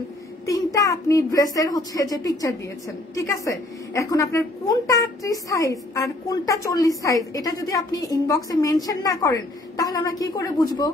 3টা আপনি ড্রেসের হচ্ছে যে পিকচার দিয়েছেন, ঠিক আছে। এখন আপনার কোনটা 38 সাইজ আর কোনটা 40 সাইজ এটা যদি আপনি ইনবক্সে মেনশন না করেন তাহলে আমরা কি করে বুঝবো?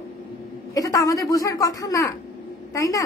এটা তো আমাদের বোঝার কথা না, তাই না?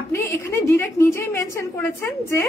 আপনি এখানে ডিরেক্ট নিজেই মেনশন করেছেন যে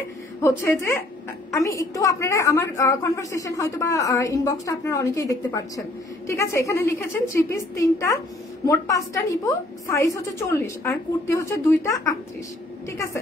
হচ্ছে যে আমি একটু আপনারা আমার কনভারসেশন হয়তো বা ইনবক্সটা আপনারা অনেকেই দেখতে পাচ্ছেন, ঠিক আছে। এখানে লিখেছেন 3 পিস 3টা, মোট 5টা নিব, সাইজ হচ্ছে 40, আর কুর্তি হচ্ছে 2টা 38, ঠিক আছে।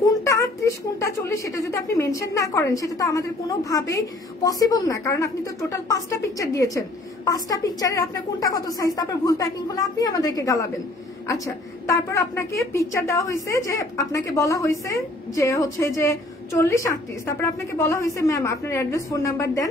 কোনটা 38 কোনটা 40 সেটা যদি আপনি মেনশন না করেন সেটা তো আমাদের কোনোভাবেই পসিবল না, কারণ আপনি তো টোটাল 5টা পিকচার দিয়েছেন, 5টা পিকচারের আপনার কোনটা কত সাইজ, তারপর ভুল প্যাকিং হলে আপনি আমাদেরকে গালাবেন। আচ্ছা, তারপর আপনাকে পিকচার দেওয়া হয়েছে যে আপনাকে বলা হয়েছে যে হচ্ছে যে 40 38, তারপর আপনাকে বলা হয়েছে ম্যাম আপনার অ্যাড্রেস ফোন নাম্বার দেন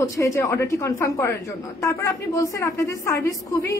হচ্ছে যে অর্ডারটি কনফার্ম করার জন্য। তারপর আপনি বলছেন আপনাদের সার্ভিস খুবই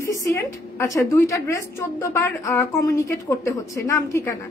ইফিসিয়েন্ট। আচ্ছা, 2টা ড্রেস 14 বার কমিউনিকেট করতে হচ্ছে, নাম ঠিকানা।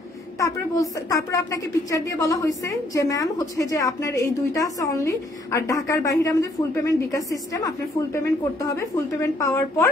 তারপরে আপনাকে পিকচার দিয়ে বলা হয়েছে যে ম্যাম হচ্ছে যে আপনার এই 2টা আছে অনলি, আর ঢাকার বাইরে আমাদের ফুল পেমেন্ট বিকাশ সিস্টেম, আপনার ফুল পেমেন্ট করতে হবে। ফুল পেমেন্ট পাওয়ার পর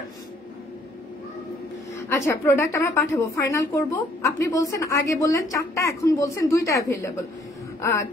আচ্ছা প্রোডাক্ট আমরা পাঠাবো, ফাইনাল করব। আপনি বলছেন আগে বললেন 4টা, এখন বলছেন 2টা অ্যাভেলেবল।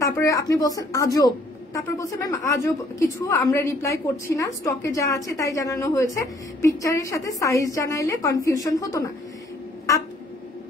তারপরে আপনি বলছেন আজব, তারপর বলছেন ম্যাম আজব কিছু আমরা রিপ্লাই করছি না, স্টকে যা আছে তাই জানানো হয়েছে, পিকচারের সাথে সাইজ জানাইলে কনফিউশন হতো না।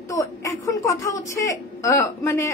তো এখন কথা হচ্ছে মানে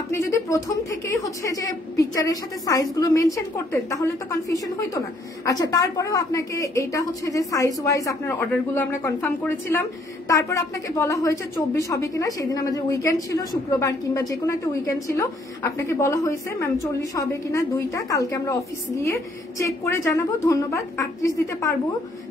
আপনি যদি প্রথম থেকেই হচ্ছে যে পিকচারের সাথে সাইজগুলো মেনশন করতেন তাহলে তো কনফিউশন হইতো না। আচ্ছা, তারপরেও আপনাকে এইটা হচ্ছে যে সাইজ ওয়াইজ আপনার অর্ডারগুলো আমরা কনফার্ম করেছিলাম। তারপর আপনাকে বলা হয়েছে 24 হবে কিনা, সেদিন আমাদের উইকেন্ড ছিল, শুক্রবার কিংবা যে কোনো একটা উইকেন্ড ছিল। আপনাকে বলা হয়েছে ম্যাম 40 হবে কিনা 2টা, কালকে আমরা অফিস গিয়ে চেক করে জানাবো, ধন্যবাদ। 38 দিতে পারবো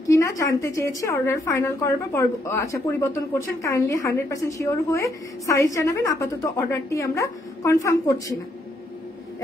কিনা জানতে চেয়েছি, অর্ডার ফাইনাল করার পর আচ্ছা পরিবর্তন করছেন, কাইন্ডলি 100% শিওর হয়ে সাইজ জানাবেন, আপাতত অর্ডারটি আমরা কনফার্ম করছি না।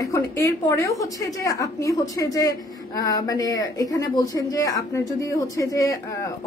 এখন এর পরেও হচ্ছে যে আপনি হচ্ছে যে মানে এখানে বলছেন যে আপনার যদি হচ্ছে যে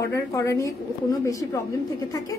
অর্ডার করা নিয়ে কোনো বেশি প্রবলেম থেকে থাকে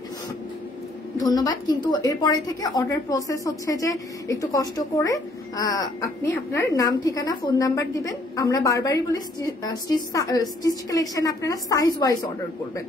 ধন্যবাদ, কিন্তু এরপরে থেকে অর্ডার প্রসেস হচ্ছে যে একটু কষ্ট করে আপনি আপনার নাম ঠিকানা ফোন নাম্বার দিবেন। আমরা বারবারই বলি স্টিচ কালেকশন আপনারা সাইজ ওয়াইজ অর্ডার করবেন,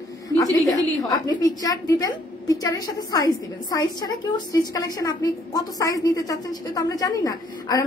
আপনি পিকচার দিবেন, পিকচারের সাথে সাইজ দিবেন। সাইজ ছাড়া কেউ স্টিচ কালেকশন আপনি কত সাইজ নিতে চাচ্ছেন সেটা তো আমরা জানি না। আর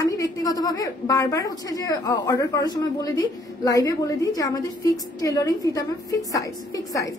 আমি ব্যক্তিগতভাবে বারবার হচ্ছে যে অর্ডার করার সময় বলে দিই, লাইভে বলে দিই যে আমাদের fixed tailoring fit fix size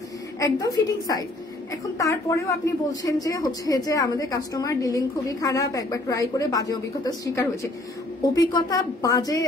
একদম ফিটিং সাইজ। এখন তারপরেও আপনি বলছেন যে হচ্ছে যে আমাদের কাস্টমার ডিলিং খুবই খারাপ, একবার ট্রাই করে বাজে অভিজ্ঞতার শিকার হয়েছে। অভিজ্ঞতা বাজে,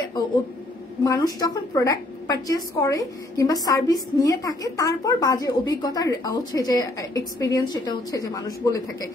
মানুষ যখন প্রোডাক্ট পারচেস করে কিংবা সার্ভিস নিয়ে থাকে তারপর বাজে অভিজ্ঞতার হচ্ছে যে এক্সপিরিয়েন্স সেটা হচ্ছে যে মানুষ বলে থাকে।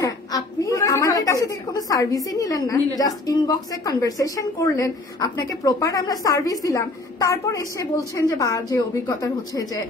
হ্যাঁ, আপনি আমাদের কাছে থেকে কোনো সার্ভিসই নিলেন না, জাস্ট ইনবক্সে কনভারসেশন করলেন, আপনাকে প্রপার আমরা সার্ভিস দিলাম, তারপর এসে বলছেন যে বাজে অভিজ্ঞতার হচ্ছে যে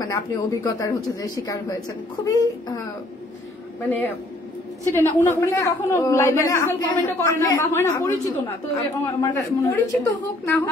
মানে আপনি অভিজ্ঞতার হচ্ছে যে শিকার হয়েছেন। খুবই মানে সেটা না, উনি কখনো লাইভে কমেন্ট করেন না বা হয় না, পরিচিত না, তো আমার কাছে মনে হয় পরিচিত হোক না হোক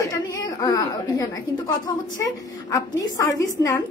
সেটা নিয়ে ইয়ে না, কিন্তু কথা হচ্ছে আপনি সার্ভিস নেন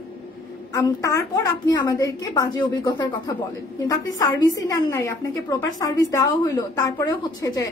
তারপর আপনি আমাদেরকে বাজে অভিজ্ঞতার কথা বলেন, কিন্তু আপনি সার্ভিসই নেন নাই, আপনাকে প্রপার সার্ভিস দেওয়া হইলো, তারপরেও হচ্ছে যে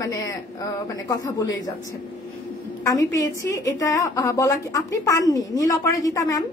মানে কথা বলেই যাচ্ছে। আমি পেয়েছি এটা বলা কি আপনি পাননি, নীল অপরাজিতা ম্যাম,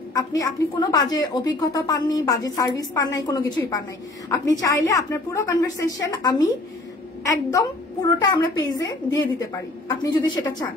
আপনি কোনো বাজে অভিজ্ঞতা পাননি, বাজে সার্ভিস পান নাই, কোনো কিছুই পান নাই। আপনি চাইলে আপনার পুরো কনভারসেশন আমি একদম পুরোটা আমরা পেজে দিয়ে দিতে পারি, আপনি যদি সেটা চান।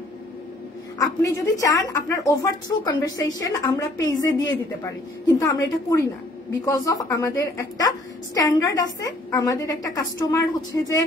আপনি যদি চান আপনার ওভার থ্রু কনভারসেশন আমরা পেজে দিয়ে দিতে পারি, কিন্তু আমরা এটা করি না। বিকজ অফ আমাদের একটা স্ট্যান্ডার্ড আছে, আমাদের একটা কাস্টমার হচ্ছে যে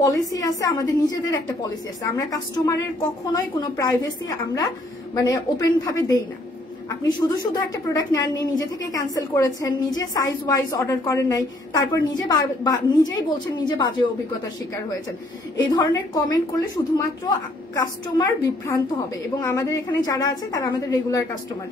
পলিসি আছে, আমাদের নিজেদের একটা পলিসি আছে। আমরা কাস্টমারের কখনোই কোনো প্রাইভেসি আমরা মানে ওপেন ভাবে দেই না। আপনি শুধু শুধু একটা প্রোডাক্ট নেননি, নিজে থেকে ক্যান্সেল করেছেন, নিজে সাইজ ওয়াইজ অর্ডার করেন নাই, তারপর নিজেই বলছেন নিজে বাজে অভিজ্ঞতার শিকার হয়েছেন। এই ধরনের কমেন্ট করলে শুধুমাত্র কাস্টমার বিভ্রান্ত হবে, এবং আমাদের এখানে যারা আছে তারা আমাদের রেগুলার কাস্টমার।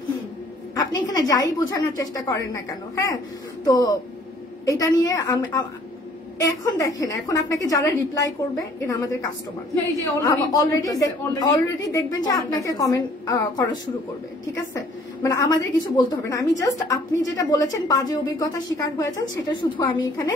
আপনি এখানে যাই বোঝানোর চেষ্টা করেন না কেন, হ্যাঁ, তো এটা নিয়ে এখন দেখেন, এখন আপনাকে যারা রিপ্লাই করবে এরা আমাদের কাস্টমার, অলরেডি দেখবেন যে আপনাকে কমেন্ট করা শুরু করবে, ঠিক আছে? মানে আমাদের কিছু বলতে হবে না, আমি জাস্ট আপনি যেটা বলেছেন বাজে অভিজ্ঞতার শিকার হয়েছেন সেটা শুধু আমি এখানে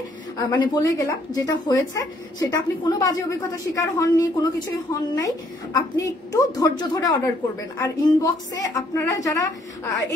মানে বলে গেলাম। যেটা হয়েছে সেটা আপনি কোনো বাজে অভিজ্ঞতার শিকার হননি, কোনো কিছুই হন নাই, আপনি একটু ধৈর্য ধরে অর্ডার করবেন। আর ইনবক্সে আপনারা যারা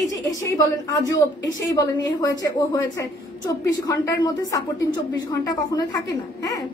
এই যে এসেই বলেন আজব, এসেই বলেন এ হয়েছে ও হয়েছে, 24 ঘন্টার মধ্যে সাপোর্টিং 24 ঘন্টা কখনো থাকে না, হ্যাঁ,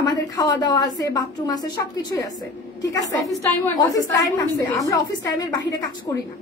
আমাদের খাওয়া দাওয়া আছে, বাথরুম আছে, সবকিছুই আছে, ঠিক আছে? অফিস টাইম আছে, আমরা অফিস টাইমের বাহিরে কাজ করি না,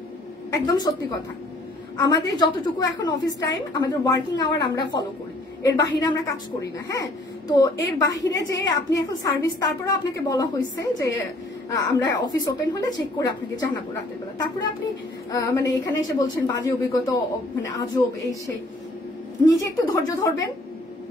একদম সত্যি কথা। আমাদের যতটুকু এখন অফিস টাইম, আমাদের ওয়ার্কিং আওয়ার আমরা ফলো করি, এর বাহিরে আমরা কাজ করি না, হ্যাঁ। তো এর বাহিরে যে আপনি এখন সার্ভিস, তারপরে আপনাকে বলা হয়েছে যে আমরা অফিস ওপেন হলে চেক করে আপনাকে জানাবো রাতের বেলা, তারপরে আপনি মানে এখানে এসে বলছেন বাজে অভিজ্ঞতা, মানে আজব এই সেই। নিজে একটু ধৈর্য ধরবেন,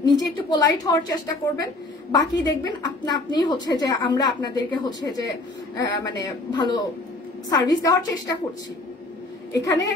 নিজে একটু পোলাইট হওয়ার চেষ্টা করবেন, বাকি দেখবেন আপনি হচ্ছে যে আমরা আপনাদেরকে হচ্ছে যে মানে ভালো সার্ভিস দেওয়ার চেষ্টা করছি। এখানে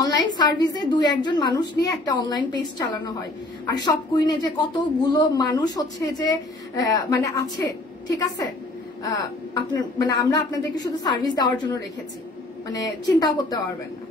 অনলাইন সার্ভিসে 2-1 মানুষ নিয়ে একটা অনলাইন পেজ চালানো হয়, আর সব কুইনে যে কতগুলো মানুষ হচ্ছে যে মানে আছে, ঠিক আছে? আপনার মানে আমরা আপনাদেরকে শুধু সার্ভিস দেওয়ার জন্য রেখেছি, মানে চিন্তাও করতে পারবেন না।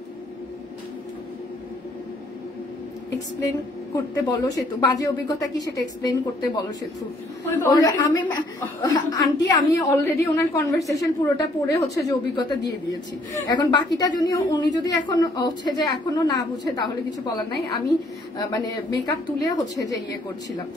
এক্সপ্লেন করতে বলো সেতু, বাজে অভিজ্ঞতা কি সেটা এক্সপ্লেন করতে বলো সেতু। আমি আন্টি আমি অলরেডি ওনার কনভারসেশন পুরোটা পড়ে হচ্ছে যে অভিজ্ঞতা দিয়ে দিয়েছি, এখন বাকিটা উনি যদি এখন হচ্ছে যে এখনো না বুঝে তাহলে কিছু বলার নাই। আমি মানে মেকআপ তুলে হচ্ছে যে ইয়ে করছিলাম।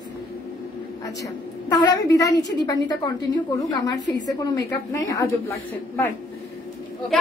আচ্ছা, তাহলে আমি বিদায় নিচ্ছি, দীপান্বিতা কন্টিনিউ করুক, আমার ফেসে কোনো মেকআপ নাই, আজব লাগছে, বাই।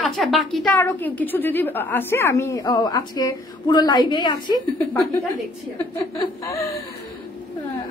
আচ্ছা, বাকিটা আরো কিছু যদি আছে, আমি আজকে পুরো লাইভে আছি, বাকিটা দেখছি।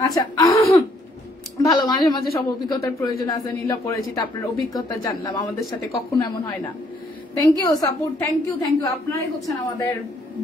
আচ্ছা, ভালো, মাঝে মাঝে সব অভিজ্ঞতার প্রয়োজন আছে, নীলা পরিচিত, আপনার অভিজ্ঞতা জানলাম, আমাদের সাথে কখনো এমন হয় না। Thank you support, thank you, আপনারাই হচ্ছেন আমাদের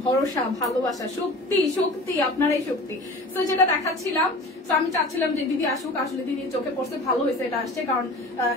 ভরসা, ভালোবাসা, শক্তি, আপনারাই শক্তি। তো যেটা দেখাচ্ছিলাম, আমি চাচ্ছিলাম যে দিদি আসুক, আসলে দিদির চোখে পড়ছে, ভালো হয়েছে এটা আসছে, কারণ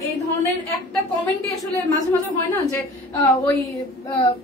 এই ধরনের একটা কমেন্টই আসলে মাঝে মাঝে হয় না যে ওই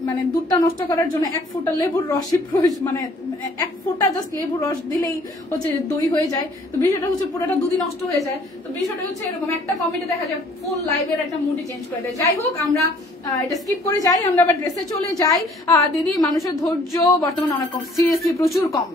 মানে দুধটা নষ্ট করার জন্য 1 ফোঁটা লেবুর রসই প্রয়োজন, মানে 1 ফোঁটা জাস্ট লেবুর রস দিলেই হচ্ছে দই হয়ে যায়, তো বিষয়টা হচ্ছে পুরোটা দুধই নষ্ট হয়ে যায়। তো বিষয়টা হচ্ছে এরকম, একটা কমেন্টে দেখা যায় ফুল লাইভের একটা মুডই চেঞ্জ করে দেয়। যাই হোক, আমরা এটা স্কিপ করে যাই, আমরা আবার ড্রেসে চলে যাই। দিদি, মানুষের ধৈর্য বর্তমানে অনেক কম, সিরিয়াসলি প্রচুর কম,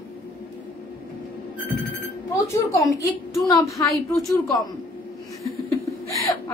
একটু না ভাই, প্রচুর কম।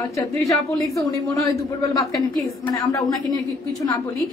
আচ্ছা, তৃষা আপু লিখছে উনি মনে হয় দুপুরবেলা ভাত খানি, প্লিজ মানে আমরা ওনাকে নিয়ে কিছু না বলি,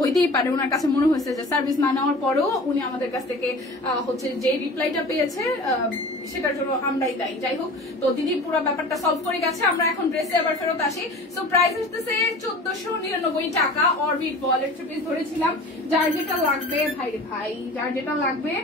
হইতেই পারে ওনার কাছে মনে হয়েছে যে সার্ভিস না নেওয়ার পরেও উনি আমাদের কাছ থেকে হচ্ছে যে রিপ্লাইটা পেয়েছে সেটার জন্য আমরাই দায়ী। যাই হোক, তো দিদি পুরো ব্যাপারটা সলভ করে গেছে। আমরা এখন ড্রেসে আবার ফেরত আসি। সো প্রাইস আসতেছে 1499 টাকা। অরবিট ওয়ালেট পিস ধরেছিলাম, যার যেটা লাগবে ভাই যার যেটা লাগবে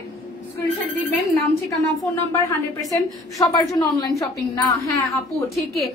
স্ক্রিনশট দিবেন, নাম, ঠিকানা, ফোন নাম্বার। 100% সবার জন্য অনলাইন শপিং না। হ্যাঁ আপু, ঠিকই,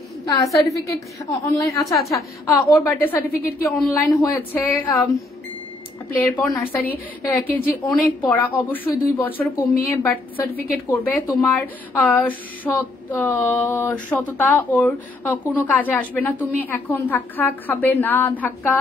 সার্টিফিকেট অনলাইন। আচ্ছা, ওর বার্থডে সার্টিফিকেট কি অনলাইন হয়েছে? প্লের পর নার্সারি কেজি অনেক পড়া, অবশ্যই 2 বছর কমিয়ে বার্থ সার্টিফিকেট করবে। তোমার সততা ওর কোনো কাজে আসবে না। তুমি এখন ধাক্কা খাবে না, ধাক্কা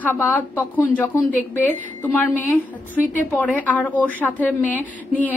খাবা তখন যখন দেখবে তোমার মেয়ে 3-তে পড়ে আর ওর সাথে মেয়ে নিয়ে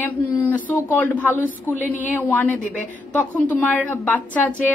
সো কল্ড ভালো স্কুলে নিয়ে 1-এ দেবে, তখন তোমার বাচ্চা যে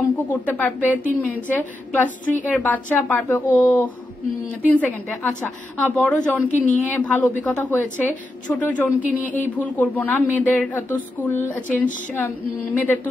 অঙ্ক করতে পারবে 3 মিনিটে, ক্লাস 3 এর বাচ্চা পারবে ও 3 সেকেন্ডে। আচ্ছা, বড় জনকে নিয়ে ভালো অভিজ্ঞতা হয়েছে, ছোট জনকে নিয়ে এই ভুল করব না। মেয়েদের তো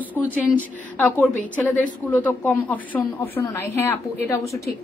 স্কুল চেঞ্জ করবেই, ছেলেদের স্কুলও তো কম অপশনও নাই। হ্যাঁ আপু, এটা অবশ্য ঠিক।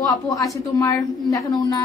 ও আপু, আছে তোমার দেখানো ওনা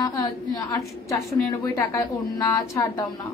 499 টাকায়, ওনা ছাড় দাও না।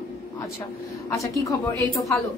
আচ্ছা, কি খবর? এই তো ভালো।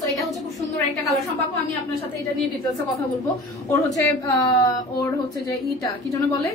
তো এটা হচ্ছে খুব সুন্দর একটা কালার। সম্পাপু আমি আপনার সাথে এটা নিয়ে ডিটেলসে কথা বলবো। ওর হচ্ছে যে ইটা কি যেন বলে,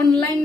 অনলাইন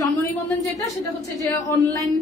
জন্ম নিবন্ধন যেটা, সেটা হচ্ছে যে অনলাইন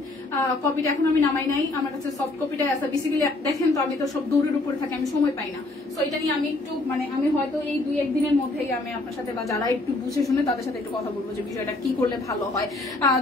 কপিটা এখন আমি নামাই নাই, আমার কাছে সফট কপিটা আছে। বেসিক্যালি দেখেন তো আমি তো সব দৌড়ের উপরে থাকি, আমি সময় পাই না। সো এটা নিয়ে আমি একটু আমি হয়তো এই 2-1 দিনের মধ্যেই আমি আপনার সাথে বা যারা একটু বুঝে শুনে তাদের সাথে একটু কথা বলবো যে বিষয়টা কি করলে ভালো হয়।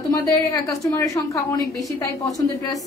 তোমাদের কাস্টমারের সংখ্যা অনেক বেশি, তাই পছন্দের ড্রেস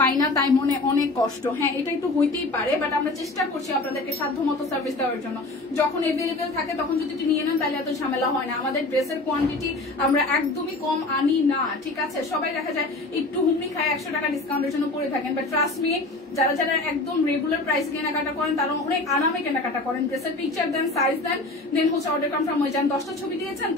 পাই না, তাই মনে অনেক কষ্ট। হ্যাঁ, এটা একটু হইতেই পারে, বাট আমরা চেষ্টা করছি আপনাদেরকে সাধ্যমতো সার্ভিস দেওয়ার জন্য। যখন এভেলেবেল থাকে তখন যদি নিয়ে নেন তাহলে এত ঝামেলা হয় না। আমাদের ড্রেসের কোয়ান্টিটি আমরা একদমই কম আনি না, ঠিক আছে? সবাই দেখা যায় একটু হুমড়ি খায় 100 টাকা ডিসকাউন্টের জন্য পড়ে থাকেন, বাট ট্রাস্ট মি, যারা যারা একদম রেগুলার প্রাইস কেনাকাটা করেন তারা অনেক আরামে কেনাকাটা করেন। ড্রেসের পিকচার দেন, সাইজ দেন, দেন হচ্ছে অর্ডার কনফার্ম হয়ে যান। 10টা ছবি দিয়েছেন,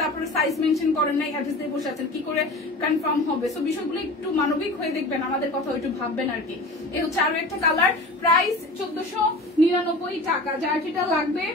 তারপরে সাইজ মেনশন করেন নাই, অ্যাড্রেস দিয়ে বসে আছেন, কি করে কনফার্ম হবে? সো বিষয়গুলো একটু মানবিক হয়ে দেখবেন, আমাদের কথা একটু ভাববেন আর কি। এই হচ্ছে আরো একটা কালার, প্রাইস 1499 টাকা। যার যেটা লাগবে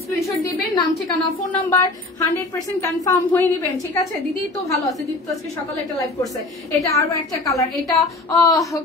স্ক্রিনশট দিবেন, নাম ঠিকানা ফোন নাম্বার 100% কনফার্ম হয়ে নেবেন, ঠিক আছে? দিদি তো ভালো আছে, দিদি তো আজকে সকালে একটা লাইভ করছে। এটা আরো একটা কালার, এটা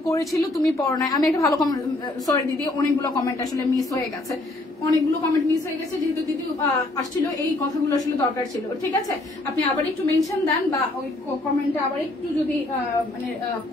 করেছিল তুমি পড়ো নাই। আমি একটা ভালো কমেন্ট, সরি দিদি, অনেকগুলো কমেন্ট আসলে মিস হয়ে গেছে, অনেকগুলো কমেন্ট মিস হয়ে গেছে, যেহেতু দিদি আসছিল এই কথাগুলো আসলে দরকার ছিল, ঠিক আছে? আপনি আবার একটু মেনশন দেন বা ওই কমেন্টে আবার একটু যদি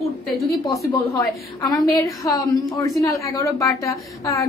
করতে যদি পসিবল হয়। আমার মেয়ের অরিজিনাল 11 বাট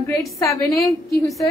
গ্রেড 7-এ কি হয়েছে,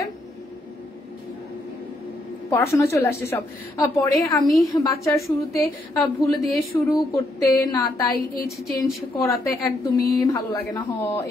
পড়াশোনা চলে আসছে সব। পরে আমি বাচ্চার শুরুতে ভুল দিয়ে শুরু করতে না, তাই এজ চেঞ্জ করাতে একদমই ভালো লাগে না।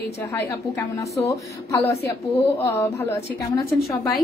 এই যে হাই আপু, কেমন আছো? ভালো আছি আপু, ভালো আছি। কেমন আছেন সবাই?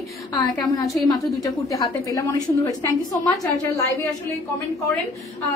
কেমন আছো? এই মাত্র 2টা কুর্তি হাতে পেলাম, অনেক সুন্দর হয়েছে। Thank you so much. যারা যারা লাইভে আসলে কমেন্ট করেন,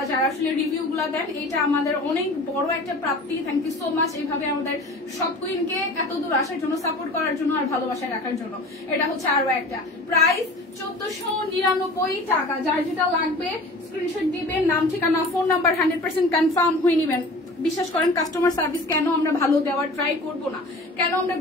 যারা আসলে রিভিউ গুলা দেন, এটা আমাদের অনেক বড় একটা প্রাপ্তি। থ্যাংক ইউ সো মাচ, এইভাবে আমাদের সব কুইনকে এত দূর আসার জন্য, সাপোর্ট করার জন্য আর ভালোবাসায় রাখার জন্য। এটা হচ্ছে আরো একটা প্রাইস 1499 টাকা। যার যেটা লাগবে স্ক্রিনশট দিবেন, নাম ঠিকানা ফোন নাম্বার 100% কনফার্ম হয়ে নেবেন। বিশ্বাস করেন, কাস্টমার সার্ভিস কেন আমরা ভালো দেওয়ার ট্রাই করব না, কেন আমরা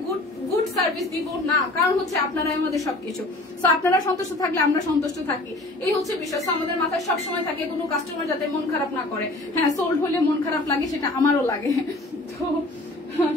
গুড সার্ভিস দিব না, কারণ হচ্ছে আপনারাই আমাদের সবকিছু। সো আপনারা সন্তুষ্ট থাকলে আমরা সন্তুষ্ট থাকি, এই হচ্ছে বিষয়। সো আমাদের মাথায় সবসময় থাকে কোনো কাস্টমার যাতে মন খারাপ না করে। হ্যাঁ, সোল্ড হলে মন খারাপ লাগে, সেটা আমারও লাগে। তো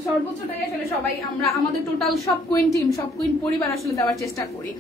সর্বোচ্চটাই আসলে সবাই আমরা আমাদের টোটাল সব কুইন টিম, সব কুইন পরিবার আসলে দেওয়ার চেষ্টা করি।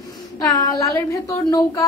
লালের ভেতর নৌকা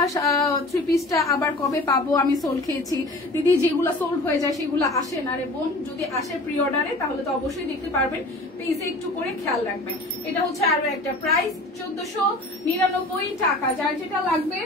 3 পিসটা আবার কবে পাবো? আমি সোল খেয়েছি দিদি, যেগুলা সোল্ড হয়ে যায় সেগুলো আসে না রে বোন। যদি আসে প্রি অর্ডারে তাহলে তো অবশ্যই দেখতে পারবেন, পেজে একটু করে খেয়াল রাখবেন। এটা হচ্ছে আরো একটা প্রাইস 1499 টাকা। যার যেটা লাগবে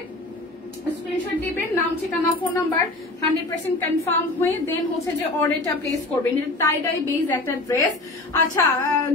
স্ক্রিনশট দিবেন, নাম ঠিকানা ফোন নাম্বার 100% কনফার্ম হয়ে দেন হচ্ছে যে অর্ডারটা প্লেস করবেন। এটা টাই ডাই বেজ একটা ড্রেস। আচ্ছা,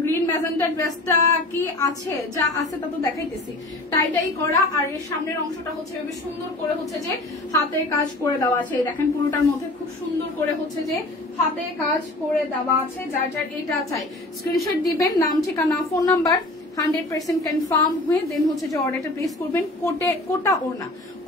গ্রিন ম্যাজেন্টা ড্রেসটা কি আছে? যা আছে তা তো দেখাইতেছি, টাই ডাই করা। আর এর সামনের অংশটা হচ্ছে বেশ সুন্দর করে হচ্ছে যে হাতের কাজ করে দেওয়া আছে। দেখেন পুরোটার মধ্যে খুব সুন্দর করে হচ্ছে যে হাতে কাজ করে দেওয়া আছে। যার যার এটা চাই স্ক্রিনশট দিবেন, নাম ঠিকানা ফোন নাম্বার 100% কনফার্ম হয়ে দেন হচ্ছে যে অর্ডারটা প্লেস করবেন।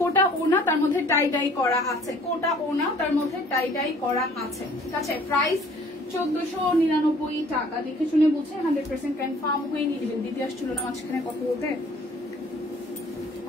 কোটা ওনা তার মধ্যে টাই ডাই করা আছে, কোটা ওনা তার মধ্যে টাই ডাই করা আছে, ঠিক আছে? প্রাইস 1499 টাকা। দেখে শুনে বুঝে 100% কনফার্ম হয়ে নিয়ে নেবেন। দিদি আসছিল না মাঝখানে কথা বলতে।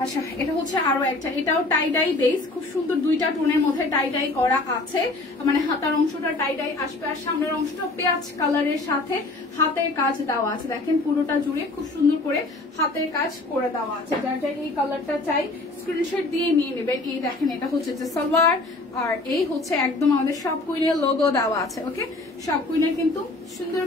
আচ্ছা, এটা হচ্ছে আরো একটা, এটাও টাই ডাই বেস, খুব সুন্দর 2টা টোনের মধ্যে টাই ডাই করা আছে। মানে হাতার অংশটা টাই ডাই আসবে আর সামনের অংশটা পেঁয়াজ কালারের সাথে হাতের কাজ দেওয়া আছে। দেখেন পুরোটা জুড়ে খুব সুন্দর করে হাতের কাজ করে দেওয়া আছে। যার যার এই কালারটা চাই স্ক্রিনশট দিয়ে নিয়ে নেবেন। এই দেখেন, এটা হচ্ছে যে সালোয়ার, আর এই হচ্ছে একদম আমাদের সব কুইনের লোগো দেওয়া আছে। ওকে, সব কুইনের কিন্তু সুন্দর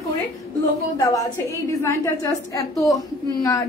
করে লোগো দেওয়া আছে। এই ডিজাইনটা জাস্ট এত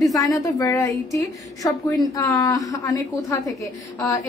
ডিজাইন, এত ভ্যারাইটি, সব কুইন আনে কোথা থেকে?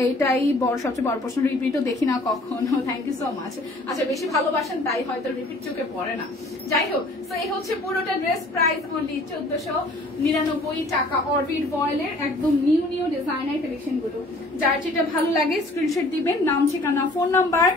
এইটাই সবচেয়ে বড় প্রশ্ন। রিপিটও দেখি না কখনো। Thank you so much. আচ্ছা, বেশি ভালোবাসেন তাই হয়তো রিপিট চোখে পড়ে না। যাই হোক, তো এই হচ্ছে পুরোটা ড্রেস, প্রাইস অনলি 1499 টাকা। অরবিট ভয়েলের একদম নিউ ডিজাইনার কালেকশন গুলো। যার যেটা ভালো লাগে স্ক্রিনশট দিবেন, নাম ঠিকানা ফোন নাম্বার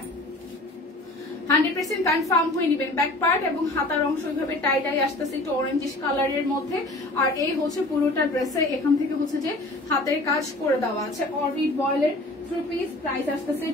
100% কনফার্ম হয়ে নেবেন। ব্যাক পার্ট এবং হাতার অংশ এইভাবে টাই ডাই আসতেছে একটু অরেঞ্জিশ কালারের মধ্যে। আর এই হচ্ছে পুরোটা ড্রেসে এখান থেকে হচ্ছে যে হাতের কাজ করে দেওয়া আছে। অরবিট ভয়েলের 3 পিস, প্রাইস আসতেছে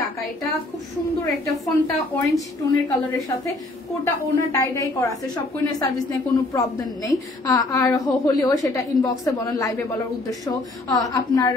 টাকা। এটা খুব সুন্দর একটা ফন্টা অরেঞ্জ টোনের কালারের সাথে কোটা ওনার টাই ডাই করা আছে। সব কোইনের সার্ভিস নিয়ে কোনো প্রবলেম নেই। আর হলেও সেটা ইনবক্সে বলেন, লাইভে বলার উদ্দেশ্য আপনার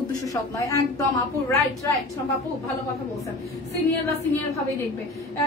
উদ্দেশ্য সব নয়। একদম আপু রাইট সব আপু ভালো কথা বলছেন। সিনিয়ররা সিনিয়র ভাবেই দেখবে।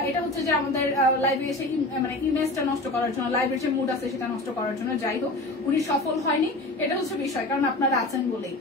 এটা হচ্ছে যে আমাদের লাইভে এসে মানে ইমেজটা নষ্ট করার জন্য, লাইভের যে মুড আছে সেটা নষ্ট করার জন্য। যাই হোক, উনি সফল হয়নি, এটা হচ্ছে বিষয়, কারণ আপনারা আছেন বলেই।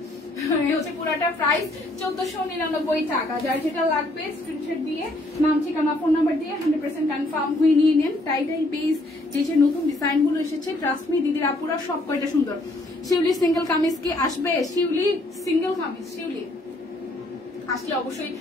এই হচ্ছে পুরাটা প্রাইস 1499 টাকা। যার যেটা লাগবে স্ক্রিনশট দিয়ে নাম, ঠিকানা, ফোন নাম্বার দিয়ে 100% কনফার্ম হয়ে নিয়ে নেন। টাই ডাই বেস যে নতুন ডিজাইন গুলো এসেছে, ট্রাস্ট মি দিদির আপুরা সব কয়টা সুন্দর। শিউলি সিঙ্গেল কামিজ কি আসবে? শিউলি সিঙ্গেল কামিজ, শিউলি আসলে অবশ্যই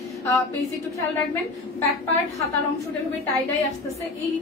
পেজ একটু খেয়াল রাখবেন। ব্যাক পার্ট হাতার অংশটা ভাবে টাই ডাই আসতেছে। এই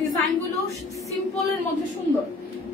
ডিজাইন গুলো সিম্পলের মধ্যে সুন্দর।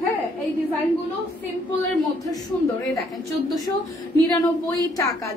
হ্যাঁ, এই ডিজাইন গুলো সিম্পলের মধ্যে সুন্দর। এই দেখেন 1499 টাকা।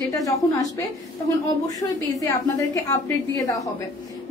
যেটা যখন আসবে তখন অবশ্যই পেজে আপনাদেরকে আপডেট দিয়ে দেওয়া হবে।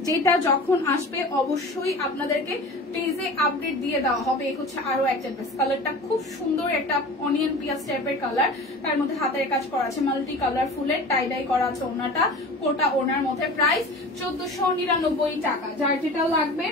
যেটা যখন আসবে অবশ্যই আপনাদেরকে পেজে আপডেট দিয়ে দেওয়া হবে। এই হচ্ছে আরো একটা ড্রেস, কালারটা খুব সুন্দর, একটা অনিয়ন পিয়াজ টাইপের কালার, তার মধ্যে হাতের কাজ করা আছে, মাল্টি কালার ফুলের টাই ডাই করা আছে। ওনাটা কোটা ওনার মধ্যে, প্রাইস 1499 টাকা। যার যেটা লাগবে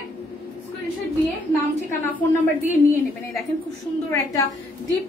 স্ক্রিনশট দিয়ে নাম, ঠিকানা, ফোন নাম্বার দিয়ে নিয়ে নেবেন। এই দেখেন খুব সুন্দর একটা ডিপ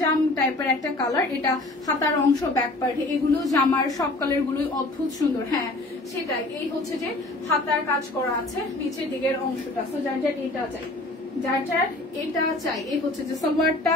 জাম টাইপের একটা কালার। এটা হাতার অংশ, ব্যাক পার্ট, এগুলো জামার সব কালার গুলোই অদ্ভুত সুন্দর। হ্যাঁ সেটাই, এই হচ্ছে যে হাতার কাজ করা আছে নিচের দিকের অংশটা। সো যার যার এটা চাই, যার যার এটা চাই। এই হচ্ছে যে সালোয়ারটা,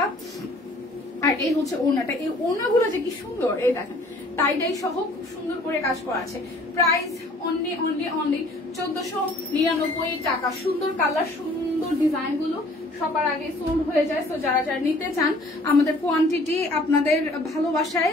আর এই হচ্ছে ওড়নাটা। এই ওড়নাগুলো যে কি সুন্দর, এই দেখেন টাই ডাই সহ খুব সুন্দর করে কাজ করা আছে। প্রাইস অনলি 1499 টাকা। সুন্দর কালার, সুন্দর ডিজাইন গুলো সবার আগে সোল্ড হয়ে যায়। তো যারা যারা নিতে চান, আমাদের কোয়ান্টিটি আপনাদের ভালোবাসায়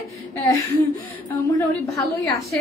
মোটামুটি ভালোই আসে।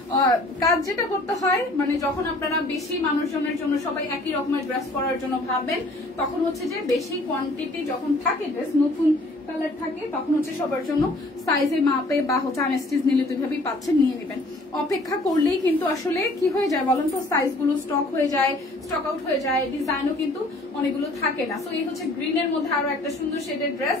কাজ যেটা করতে হয়, মানে যখন আপনারা বেশি মানুষজনের জন্য সবাই একই রকমের ড্রেস পরার জন্য ভাববেন, তখন হচ্ছে যে বেশি কোয়ান্টিটি যখন থাকে, ড্রেস নতুন কালার থাকে, তখন হচ্ছে সবার জন্য সাইজে মাপে বা হচ্ছে আনস্টিচ নিলে দুইভাবেই পাচ্ছেন, নিয়ে নেবেন। অপেক্ষা করলেই কিন্তু আসলে কি হয়ে যায় বলেন তো, সাইজ গুলো স্টক হয়ে যায়, স্টক আউট হয়ে যায়, ডিজাইনও কিন্তু অনেকগুলো থাকে না। সো এই হচ্ছে গ্রিনের মধ্যে আরো একটা সুন্দর শেডের ড্রেস।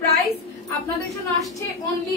প্রাইস আপনাদের জন্য আসছে অনলি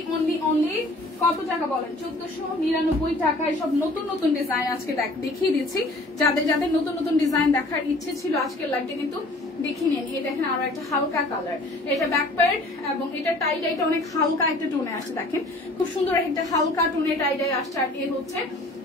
কত টাকা বলেন? 1499 টাকায় সব নতুন নতুন ডিজাইন আজকে দেখিয়ে দিচ্ছি। যাদের যাদের নতুন নতুন ডিজাইন দেখার ইচ্ছে ছিল আজকের লাইভে কিন্তু দেখিয়ে নিন। এই দেখেন আরো একটা হালকা কালার, এটা ব্যাক পার্ট এবং এটা টাই ডাইটা অনেক হালকা একটা টোনে আসছে। দেখেন খুব সুন্দর একটা হালকা টোনে টাই ডাই আসছে। আর এর হচ্ছে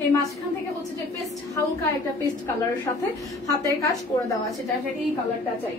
এই মাঝখান থেকে হচ্ছে যে পেস্ট, হালকা একটা পেস্ট কালারের সাথে হাতের কাজ করে দেওয়া আছে। যার যার এই কালারটা চাই,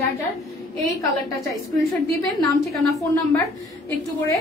যার যার এই কালারটা চাই স্ক্রিনশট দিবেন, নাম, ঠিকানা, ফোন নাম্বার একটু করে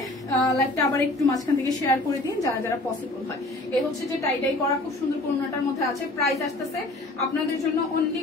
লাইভটা আবার একটু মাঝখান থেকে শেয়ার করে দিন যারা যারা পসিবল হয়। এই হচ্ছে যে টাই ডাই করা খুব সুন্দর কোনটার মধ্যে আছে। প্রাইস আসতেছে আপনাদের জন্য অনলি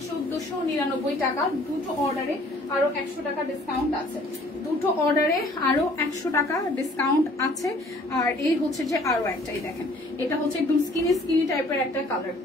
1499 টাকা। দুটো অর্ডারে আরো 100 টাকা ডিসকাউন্ট আছে, দুটো অর্ডারে আরো 100 টাকা ডিসকাউন্ট আছে। আর এই হচ্ছে যে আরো একটাই দেখেন, এটা হচ্ছে একদম স্কিনি টাইপের একটা কালার,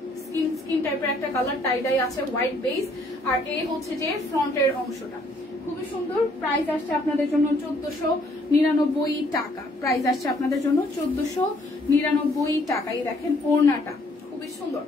স্কিন টাইপের একটা কালার, টাই ডাই আছে, হোয়াইট বেস। আর এই হচ্ছে যে ফ্রন্টের অংশটা খুবই সুন্দর। প্রাইস আসছে আপনাদের জন্য 1499 টাকা। প্রাইস আসছে আপনাদের জন্য 1499 টাকা। এই দেখেন ওড়নাটা খুবই সুন্দর,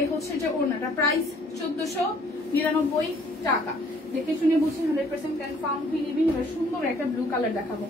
এই হচ্ছে যে ওড়নাটা, প্রাইস 1499 টাকা। দেখে শুনে বুঝে 100% কনফার্ম হয়ে নিবি। এবার সুন্দর একটা ব্লু কালার দেখাবো,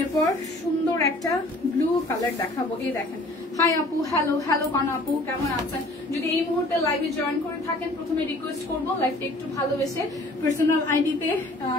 এরপর সুন্দর একটা ব্লু কালার দেখাবো। এই দেখেন, হাই আপু, হ্যালো কানা আপু, কেমন আছেন? যদি এই মুহূর্তে লাইভে জয়েন করে থাকেন, প্রথমে রিকোয়েস্ট করবো লাইভটা একটু ভালোবেসে পার্সোনাল আইডিতে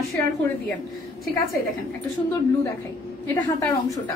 শেয়ার করে দিয়েন, ঠিক আছে? দেখেন একটা সুন্দর ব্লু দেখাই, এটা হাতার অংশটা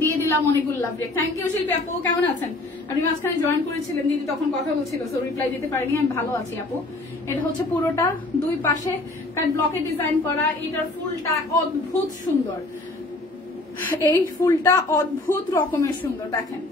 দিয়ে দিলাম। অনেকগুলো লাভ রেক, থ্যাংক ইউ শিল্পী আপু, কেমন আছেন? আপনি মাঝখানে জয়েন করেছিলেন, দিদি তখন কথা বলছিল, সো রিপ্লাই দিতে পারিনি। আমি ভালো আছি আপু। এটা হচ্ছে পুরোটা দুই পাশে ব্লকে ডিজাইন করা। এটার ফুলটা অদ্ভুত সুন্দর, এই ফুলটা অদ্ভুত রকমের সুন্দর, দেখেন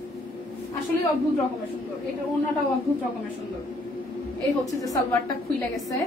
আসলে অদ্ভুত রকমের সুন্দর। এটা ওড়নাটাও অদ্ভুত রকমের সুন্দর। এই হচ্ছে যে সালোয়ারটা খুলে গেছে,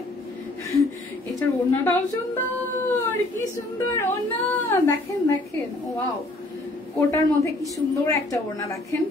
এটার ওড়নাটাও সুন্দর, কি সুন্দর ওড়না, দেখেন ওয়াও, কোটার মধ্যে কি সুন্দর একটা ওড়না, দেখেন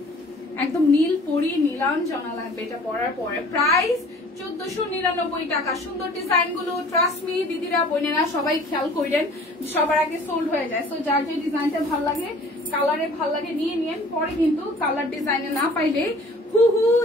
একদম নীল পরি নীলাঞ্জনা লাগবে এটা পরার পরে। প্রাইস 1499 টাকা। সুন্দর ডিজাইন গুলো ট্রাস্ট মি দিদিরা বোনেরা সবাই খেয়াল করেন, সবার আগে সোল্ড হয়ে যায়। সো যার যে ডিজাইনটা ভালো লাগে, কালারে ভালো লাগে নিয়ে নিন। পরে কিন্তু কালার ডিজাইনে না পাইলে হু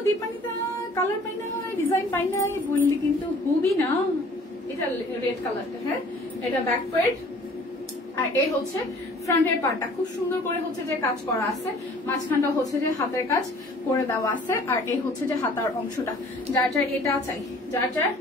দীপানিতা কালার পাই না, ডিজাইন পাই না বললে কিন্তু হুবি না। এটা রেড কালারটা, হ্যাঁ এটা ব্যাক পার্ট, আর এই হচ্ছে ফ্রন্টের পার্টটা খুব সুন্দর করে হচ্ছে যে কাজ করা আছে, মাঝখানটা হচ্ছে যে হাতের কাজ করে দেওয়া আছে, আর এই হচ্ছে যে হাতার অংশটা। যার যার এটা চাই, যার যার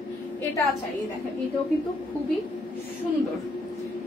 এটা চাই, এই দেখেন এটাও কিন্তু খুবই সুন্দর।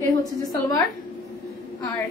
এই হচ্ছে যে সালোয়ার, আর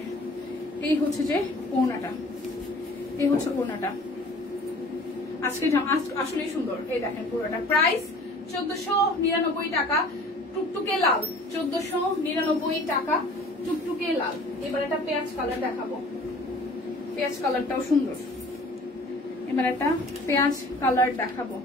এই হচ্ছে যে ওড়নাটা, এই হচ্ছে ওড়নাটা। আজকে আসলেই সুন্দর। এই দেখেন পুরোটা প্রাইস 1499 টাকা, টুকটুকে লাল। 1499 টাকা, টুকটুকে লাল। এবার একটা পেঁয়াজ কালার দেখাবো, পেঁয়াজ কালারটাও সুন্দর। এবার একটা পেঁয়াজ কালার দেখাবো।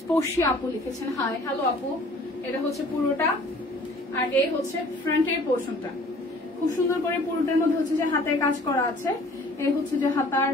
স্পর্শী আপু লিখেছেন, হাই হ্যালো আপু। এটা হচ্ছে পুরোটা, আর এই হচ্ছে ফ্রন্টের পোর্শনটা। খুব সুন্দর করে পুরোটার মধ্যে হচ্ছে যে হাতের কাজ করা আছে। এই হচ্ছে যে হাতার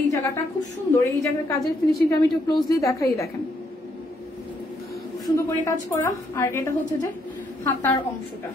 এই জায়গাটা খুব সুন্দর, এই জায়গার কাজের ফিনিশিংটা আমি একটু ক্লোজলি দেখাই, দেখেন খুব সুন্দর করে কাজ করা। আর এটা হচ্ছে যে হাতার অংশটা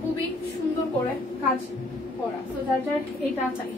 খুবই সুন্দর করে কাজ করা। তো যার যার এটা চাই,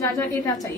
যার যার এটা চাই।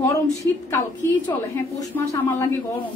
গরম শীতকাল কি চলে, হ্যাঁ পৌষ মাস আমার লাগে গরম।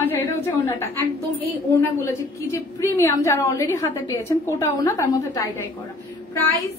আচ্ছা, এটা হচ্ছে ওড়নাটা। একদম এই ওড়নাগুলো যে কি যে প্রিমিয়াম, যারা অলরেডি হাতে পেয়েছেন, কোটা ওড়না, তার মধ্যে টাই টাই করা। প্রাইস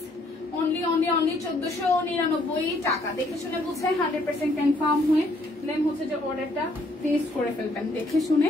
অনলি 1499 টাকা। দেখে শুনে বুঝে 100% কনফার্ম হয়ে দেন হচ্ছে যে অর্ডারটা প্লেস করে ফেলবেন। দেখে শুনে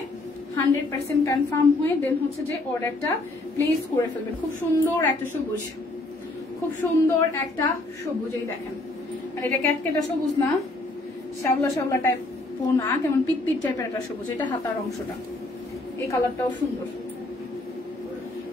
100% কনফার্ম হয়ে দেন হচ্ছে যে অর্ডারটা প্লেস করে ফেলবেন। খুব সুন্দর একটা সবুজ, খুব সুন্দর একটা সবুজ। এই দেখেন, আর এটা ক্যাটকেটা সবুজ না, শ্যাওলা শ্যাওলা টাইপ না, কেমন পিত্তির টাইপের একটা সবুজ। এটা হাতার অংশটা, এই কালারটাও সুন্দর।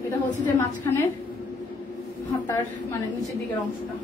এটা হচ্ছে যে মাঝখানের হাতার মানে নিচের দিকের অংশটা।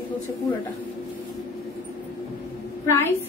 এই হচ্ছে পুরোটা। প্রাইস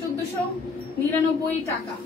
1499 টাকা।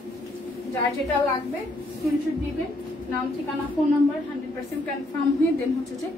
যার যেটা লাগবে স্ক্রিনশট দিবে, নাম ঠিকানা ফোন নাম্বার 100% কনফার্ম হয়ে দেন হচ্ছে যে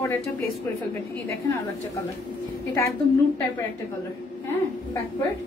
অর্ডারটা প্লেস করে ফেলবেন। এই দেখেন আর একটা কালার, এটা একদম নুড টাইপের একটা কালার, হ্যাঁ ব্যাকওয়ার্ড।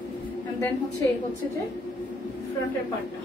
এন্ড দেন হচ্ছে এই হচ্ছে যে ফ্রন্টের পার্টটা,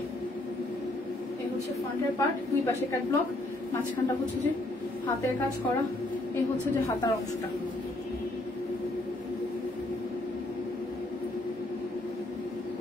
এই হচ্ছে ফ্রন্টের পার্ট, দুই পাশে কাট ব্লক, মাঝখানটা হচ্ছে যে হাতের কাজ করা। এই হচ্ছে যে হাতার অংশটা।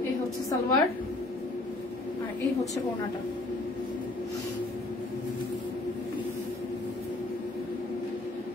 এই হচ্ছে সালোয়ার, আর এই হচ্ছে ওড়নাটা।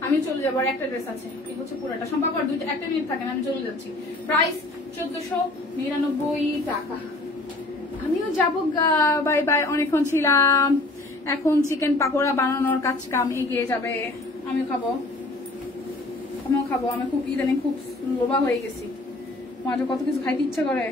আমি চলে যাবো, আর একটা ড্রেস আছে। এই হচ্ছে পুরোটা। সম্ভব আর দুইটা, একটা মিনিট থাকেন, আমি চলে যাচ্ছি। প্রাইস 1499 টাকা। আমিও যাবো, বাই বাই। অনেকক্ষণ ছিলাম, এখন চিকেন পাকোড়া বানানোর কাজ কাম এগিয়ে যাবে। আমিও খাবো। আমি খুব ইদানিং খুব লোভা হয়ে গেছি, মাঝে কত কিছু খাইতে ইচ্ছা করে,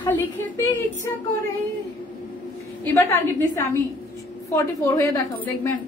খালি খেতে ইচ্ছা করে। এবার টার্গেট নিচ্ছে আমি 44 হয়ে দেখাবো, দেখবেন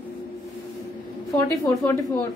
44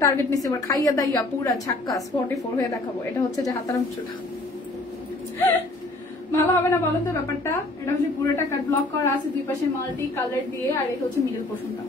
টার্গেট নিচ্ছে এবার। খাইয়া দাইয়া পুরা ঝাক্কাস 44 হয়ে দেখাবো। এটা হচ্ছে যে হাতার অংশটা। ভালো হবে না বলেন তো ব্যাপারটা? এটা হচ্ছে পুরোটা কাট ব্লক করা আছে, দুই পাশে মাল্টি কালার দিয়ে, আর এই হচ্ছে মিডল পোর্শনটা।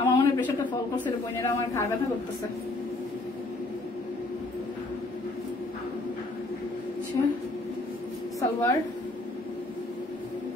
আমার মনে হয় প্রেশারটা ফল করছে, বোনেরা আমার ঘাড় ব্যথা করতেছে। সালোয়ার,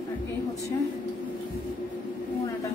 আর এই হচ্ছে ওড়নাটা।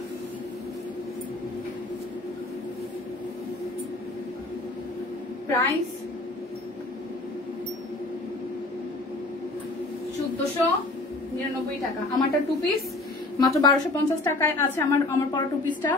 প্রাইস 1499 টাকা। আমারটা 2 পিস মাত্র 1250 টাকায় আছে। আমার পরা 2 পিসটা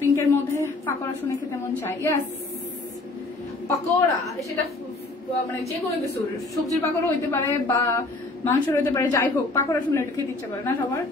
পিঙ্কের মধ্যে পাকোড়া শুনে খেতে মন চায়। ইয়েস, পাকোড়া, সেটা মানে যে কোনো কিছু, সবজির পাকোড়া হইতে পারে বা মাংসের হইতে পারে, যাই হোক পাকোড়া শুনলে একটু খেতে ইচ্ছে করে না সবার,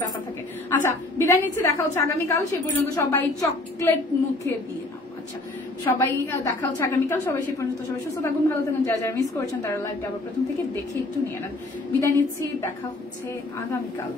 ব্যাপার থাকে। আচ্ছা, বিদায় নিচ্ছি, দেখা হচ্ছে আগামীকাল। সে পর্যন্ত সবাই চকলেট মুখে দিয়ে নাও। আচ্ছা, সবাই দেখা হচ্ছে আগামীকাল। সবাই সে পর্যন্ত সবাই সুস্থ থাকুন, ভালো থাকুন। যারা যারা মিস করেছেন তারা লাইভটা আবার প্রথম থেকে দেখে একটু নিয়ে নেন। বিদায় নিচ্ছি, দেখা হচ্ছে আগামীকাল।